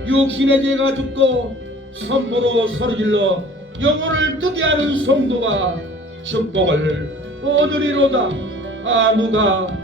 육신의 죄가 죽고 선포로 소리질러 영혼을 뜨게 하는 성도가 축복을 얻으리로다. 누가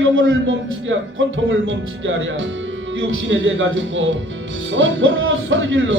영혼을 멈추게 고통을 멈추게 하랴. 육신의 죄가 죽고 선포로 소리질러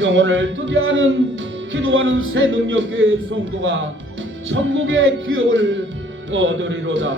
영혼을 뜨게 하는 기도하는 새 능력교회 성도가 천국의 기업을 얻으리로다.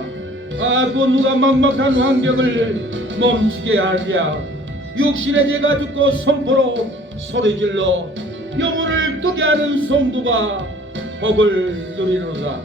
그 누가 막막한 환경을 멈추게 하랴. 육신의 죄가 죽고 선포로 소리질러 영혼을 뜨게 하는 성도가 복을 누리로다.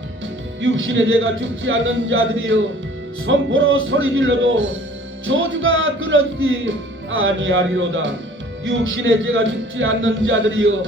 육신의 죄가 죽지 않는 자들이여 선포로 소리질러도 저주가 끊어지지 아니하리로다. 육신의 죄가 죽지 않는 자들이여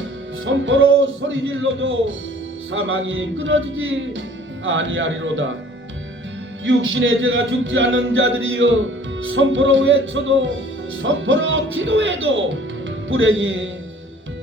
선포로 소리질러도 사망이 끊어지지 아니하리로다. 육신의 죄가 죽지 않는 자들이여 선포로 외쳐도 선포로 기도해도 불행이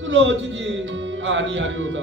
끊어지지 아니하리로다.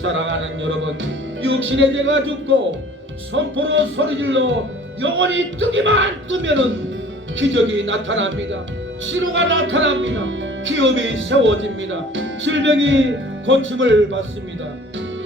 사랑하는 여러분, 육신의 죄가 죽고 선포로 소리질러 영원히 뜨기만 뜨면은 기적이 나타납니다. 치료가 나타납니다. 기업이 세워집니다. 질병이 고침을 받습니다.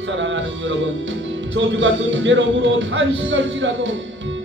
사랑하는 여러분, 저주 같은 괴로움으로 탄식할지라도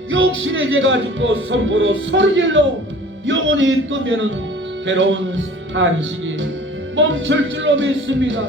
육신의 죄가 죽고 선포로 소리질러 영원히 뜨면은 괴로운 탄식이 멈출 줄로 믿습니다.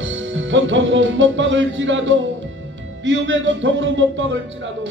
고통으로 못 박을지라도 미움의 고통으로 못 박을지라도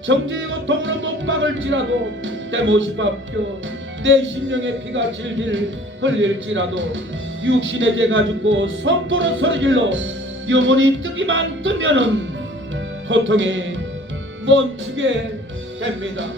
정죄의 고통으로 못 박을지라도 때못이 박혀 내 심령의 피가 질질 흘릴지라도 육신의 죄가 죽고 선포로 소리질러 영혼이 뜨기만 뜨면은 고통이 멈추게 됩니다.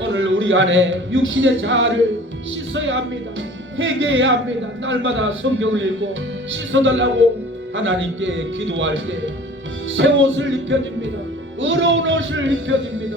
오늘 우리 안에 육신의 자아를 씻어야 합니다. 회개해야 합니다. 날마다 성경을 읽고 씻어달라고 하나님께 기도할 때 새 옷을 입혀줍니다. 의로운 옷을 입혀줍니다.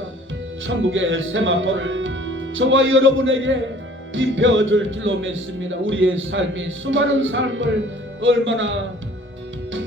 천국의 세마포를 저와 여러분에게 입혀줄 줄로 믿습니다. 우리의 삶이 수많은 삶을 얼마나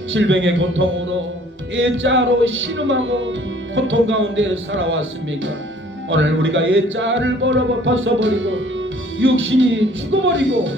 질병의 고통으로 옛자로 신음하고 고통 가운데 살아왔습니까? 오늘 우리가 옛자를 벗어버리고 육신이 죽어버리고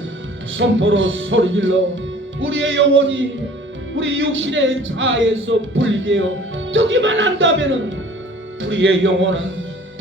선포로 소리질러 우리의 영혼이 우리 육신의 자아에서 분리되어 뜨기만 한다면은 우리의 영혼은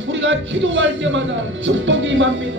우리가 기도할 때마다 축복이 임합니다.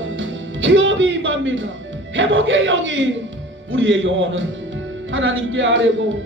기업이 임합니다. 회복의 영이 우리의 영혼은 하나님께 아뢰고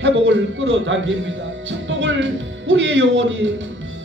회복을 끌어당깁니다. 축복을 우리의 영혼이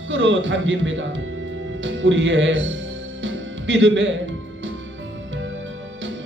끌어당깁니다. 우리의 믿음에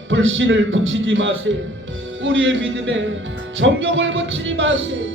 불신을 붙이지 마세요. 우리의 믿음에 정욕을 붙이지 마세요.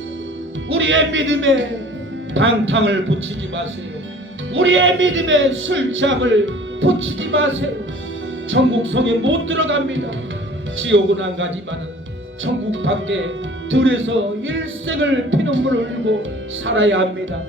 우리의 믿음에 방탕을 붙이지 마세요. 우리의 믿음에 술취함을 붙이지 마세요. 천국성에 못 들어갑니다. 지옥은 안 가지만은 천국 밖에 들에서 일생을 피눈물을 흘리고 살아야 합니다.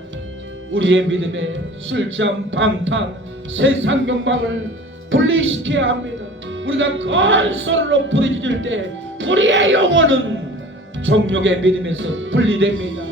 우리의 믿음에 술취함, 방탕, 세상 영광을 분리시켜야 합니다. 우리가 큰 소리로 부르짖을 때 우리의 영혼은 정욕의 믿음에서 분리됩니다.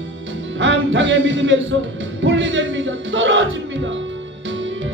방탕의 믿음에서 분리됩니다. 떨어집니다.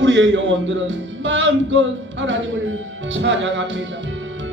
우리의 영혼들은 마음껏 하나님을 찬양합니다.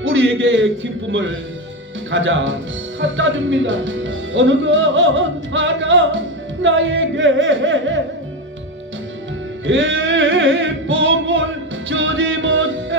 우리에게 기쁨을 갖다 줍니다. 어느 것 하나 나에게 기쁨을 주지 못해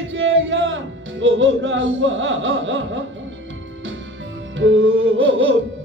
이제야 돌아와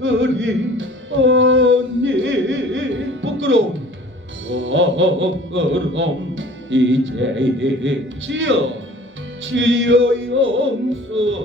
어린 언니 부끄러움 이제 지어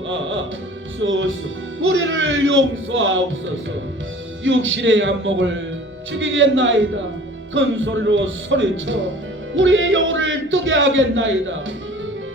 용서하소서. 우리를 용서하옵소서. 육신의 안목을 죽이겠나이다. 큰 소리로 소리쳐 우리의 영혼을 뜨게 하겠나이다.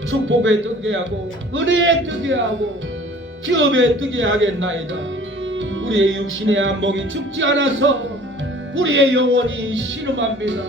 축복에 뜨게 하고 은혜에 뜨게 하고 기업에 뜨게 하겠나이다. 우리의 육신의 안목이 죽지 않아서 우리의 영혼이 신음합니다.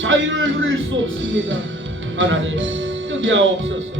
자유를 누릴 수 없습니다. 하나님 뜨게 하옵소서.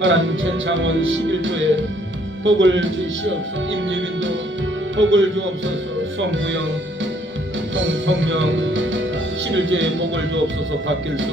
하나님 최창원 11조에 복을 주시옵소서. 임유빈도 복을 주옵소서. 성구영 성명 11조에 복을 주옵소서. 박길수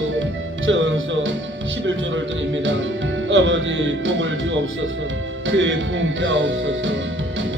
전서 11조를 드립니다. 아버지 복을 주옵소서. 교회 부흥케 하옵소서.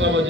아버지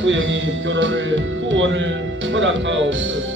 구영이 결혼을 후원을 허락하옵소서.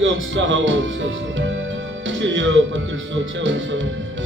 역사하옵소서. 주여 박길수 최원서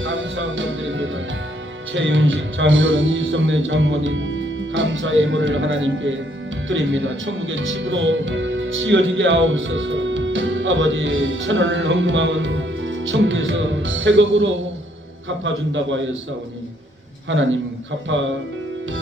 감사한 감드립니다. 최윤식 장로는 이성래 장모님 감사의 예물을 하나님께 드립니다. 천국의 집으로 지어지게 하옵소서. 아버지 천원을 헌금하면 천국에서 100억으로 갚아준다고 하였사오니 하나님 갚아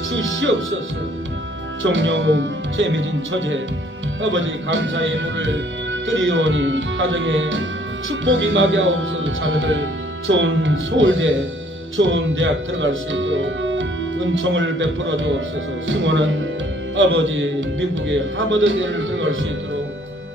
주시옵소서. 종료 재미진 처제 아버지 감사의 예물을 드리오니 가정에 축복이 임하게 하옵소서. 자녀들 좋은 서울대 좋은 대학 들어갈 수 있도록 은총을 베풀어 주옵소서. 승호는 아버지 미국의 하버드대를 들어갈 수 있도록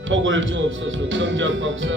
복을 주옵소서. 경제학 박사,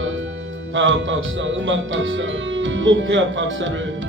과학 박사, 음악 박사, 목회학 박사를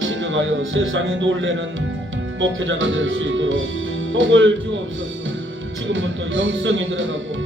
취득하여 세상에 놀래는 목회자가 될 수 있도록 복을 주옵소서. 지금부터 영성이 들어가고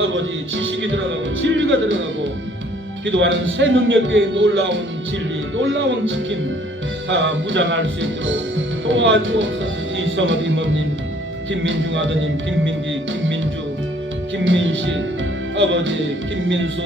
아버지 지식이 들어가고 진리가 들어가고 기도하는 새 능력의 놀라운 진리, 놀라운 지킴 다 무장할 수 있도록 도와주옵소서. 이성업 이모님, 김민중 아드님, 김민기, 김민주, 김민식 아버지, 김민수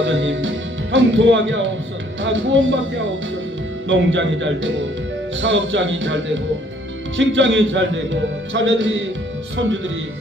아드님 형통하게 하옵소서. 다 구원받게 하옵소서. 농장이 잘 되고 사업장이 잘 되고 직장이 잘 되고 자녀들이 손주들이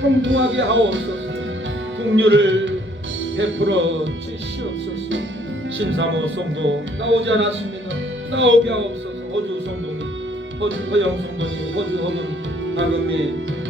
형통하게 하옵소서. 국류를 베풀어 주시옵소서. 신사모 성도 나오지 않았습니다. 나오게 하옵소서. 호주 성도님, 허영 성도님, 호주 어머니, 박은미,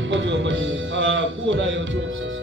호주 어머니 다 구원하여 주옵소서.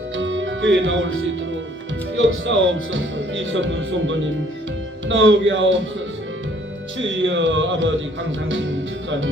교회 나올 수 있도록 역사하옵소서. 이성근 성도님 나오게 하옵소서. 주여 아버지 강상심 집사님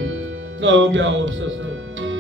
나오게 하옵소서.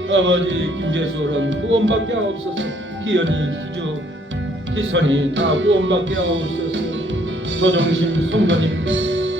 아버지 김재수는 구원받게 하옵소서. 기현이 희주 희선이 다 구원받게 하옵소서. 조정심 성도님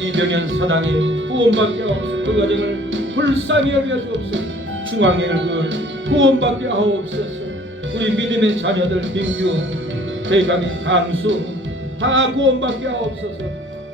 이병현 사당님 구원받게 하옵소서. 그 가정을 불쌍히 여겨 주옵소서. 중앙의 얼굴 구원받게 하옵소서. 우리 믿음의 자녀들 민규 대강이 강수 다 구원받게 하옵소서.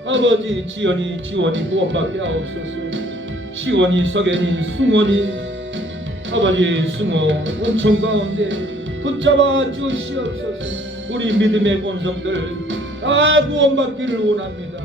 아버지 지연이 지원이 구원받게 하옵소서. 시원이 석연이 승원이 아버지 승호 온천 가운데 붙잡아 주시옵소서. 우리 믿음의 본성들 다 구원받기를 원합니다.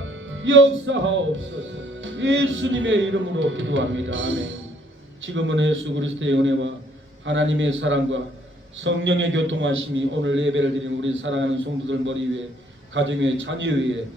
역사하옵소서. 예수님의 이름으로 기도합니다. 아멘. 지금은 예수 그리스도의 은혜와 하나님의 사랑과 성령의 교통하심이 오늘 예배를 드리는 우리 사랑하는 성도들 머리 위에, 가정 위에, 자녀 위에,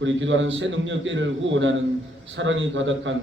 우리 기도하는 새 능력계를 후원하는 사랑이 가득한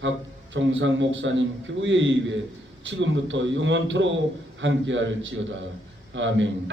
박종상 목사님 교회 위에 지금부터 영원토록 함께할지어다. 아멘.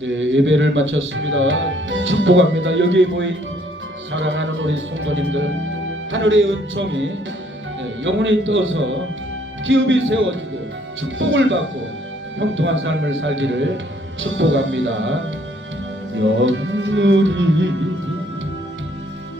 네, 예배를 마쳤습니다. 축복합니다. 여기에 보인 사랑하는 우리 성도님들, 하늘의 은총이 영원히 떠서 기업이 세워지고 축복을 받고 형통한 삶을 살기를 축복합니다. 영원히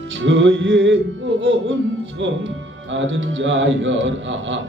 저의 온성 받은 자여라.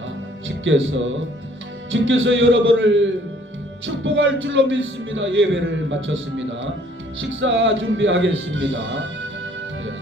주께서 여러분을 축복할 줄로 믿습니다. 예배를 마쳤습니다. 식사 준비하겠습니다.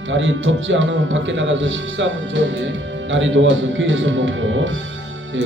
날이 덥지 않으면 밖에 나가서 식사하면 좋은데 날이 더워서 교회에서 먹고,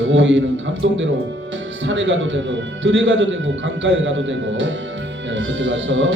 오후에는 감동대로 산에 가도 되고 들에 가도 되고 강가에 가도 되고, 그때 가서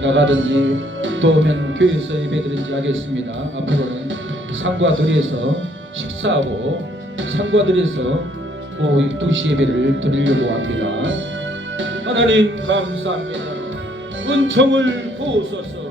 나가든지 더우면 교회에서 예배드리든지 하겠습니다. 앞으로는 산과 들에서 식사하고 산과 들에서 오후 2시 예배를 드리려고 합니다. 하나님 감사합니다. 은총을 부으소서.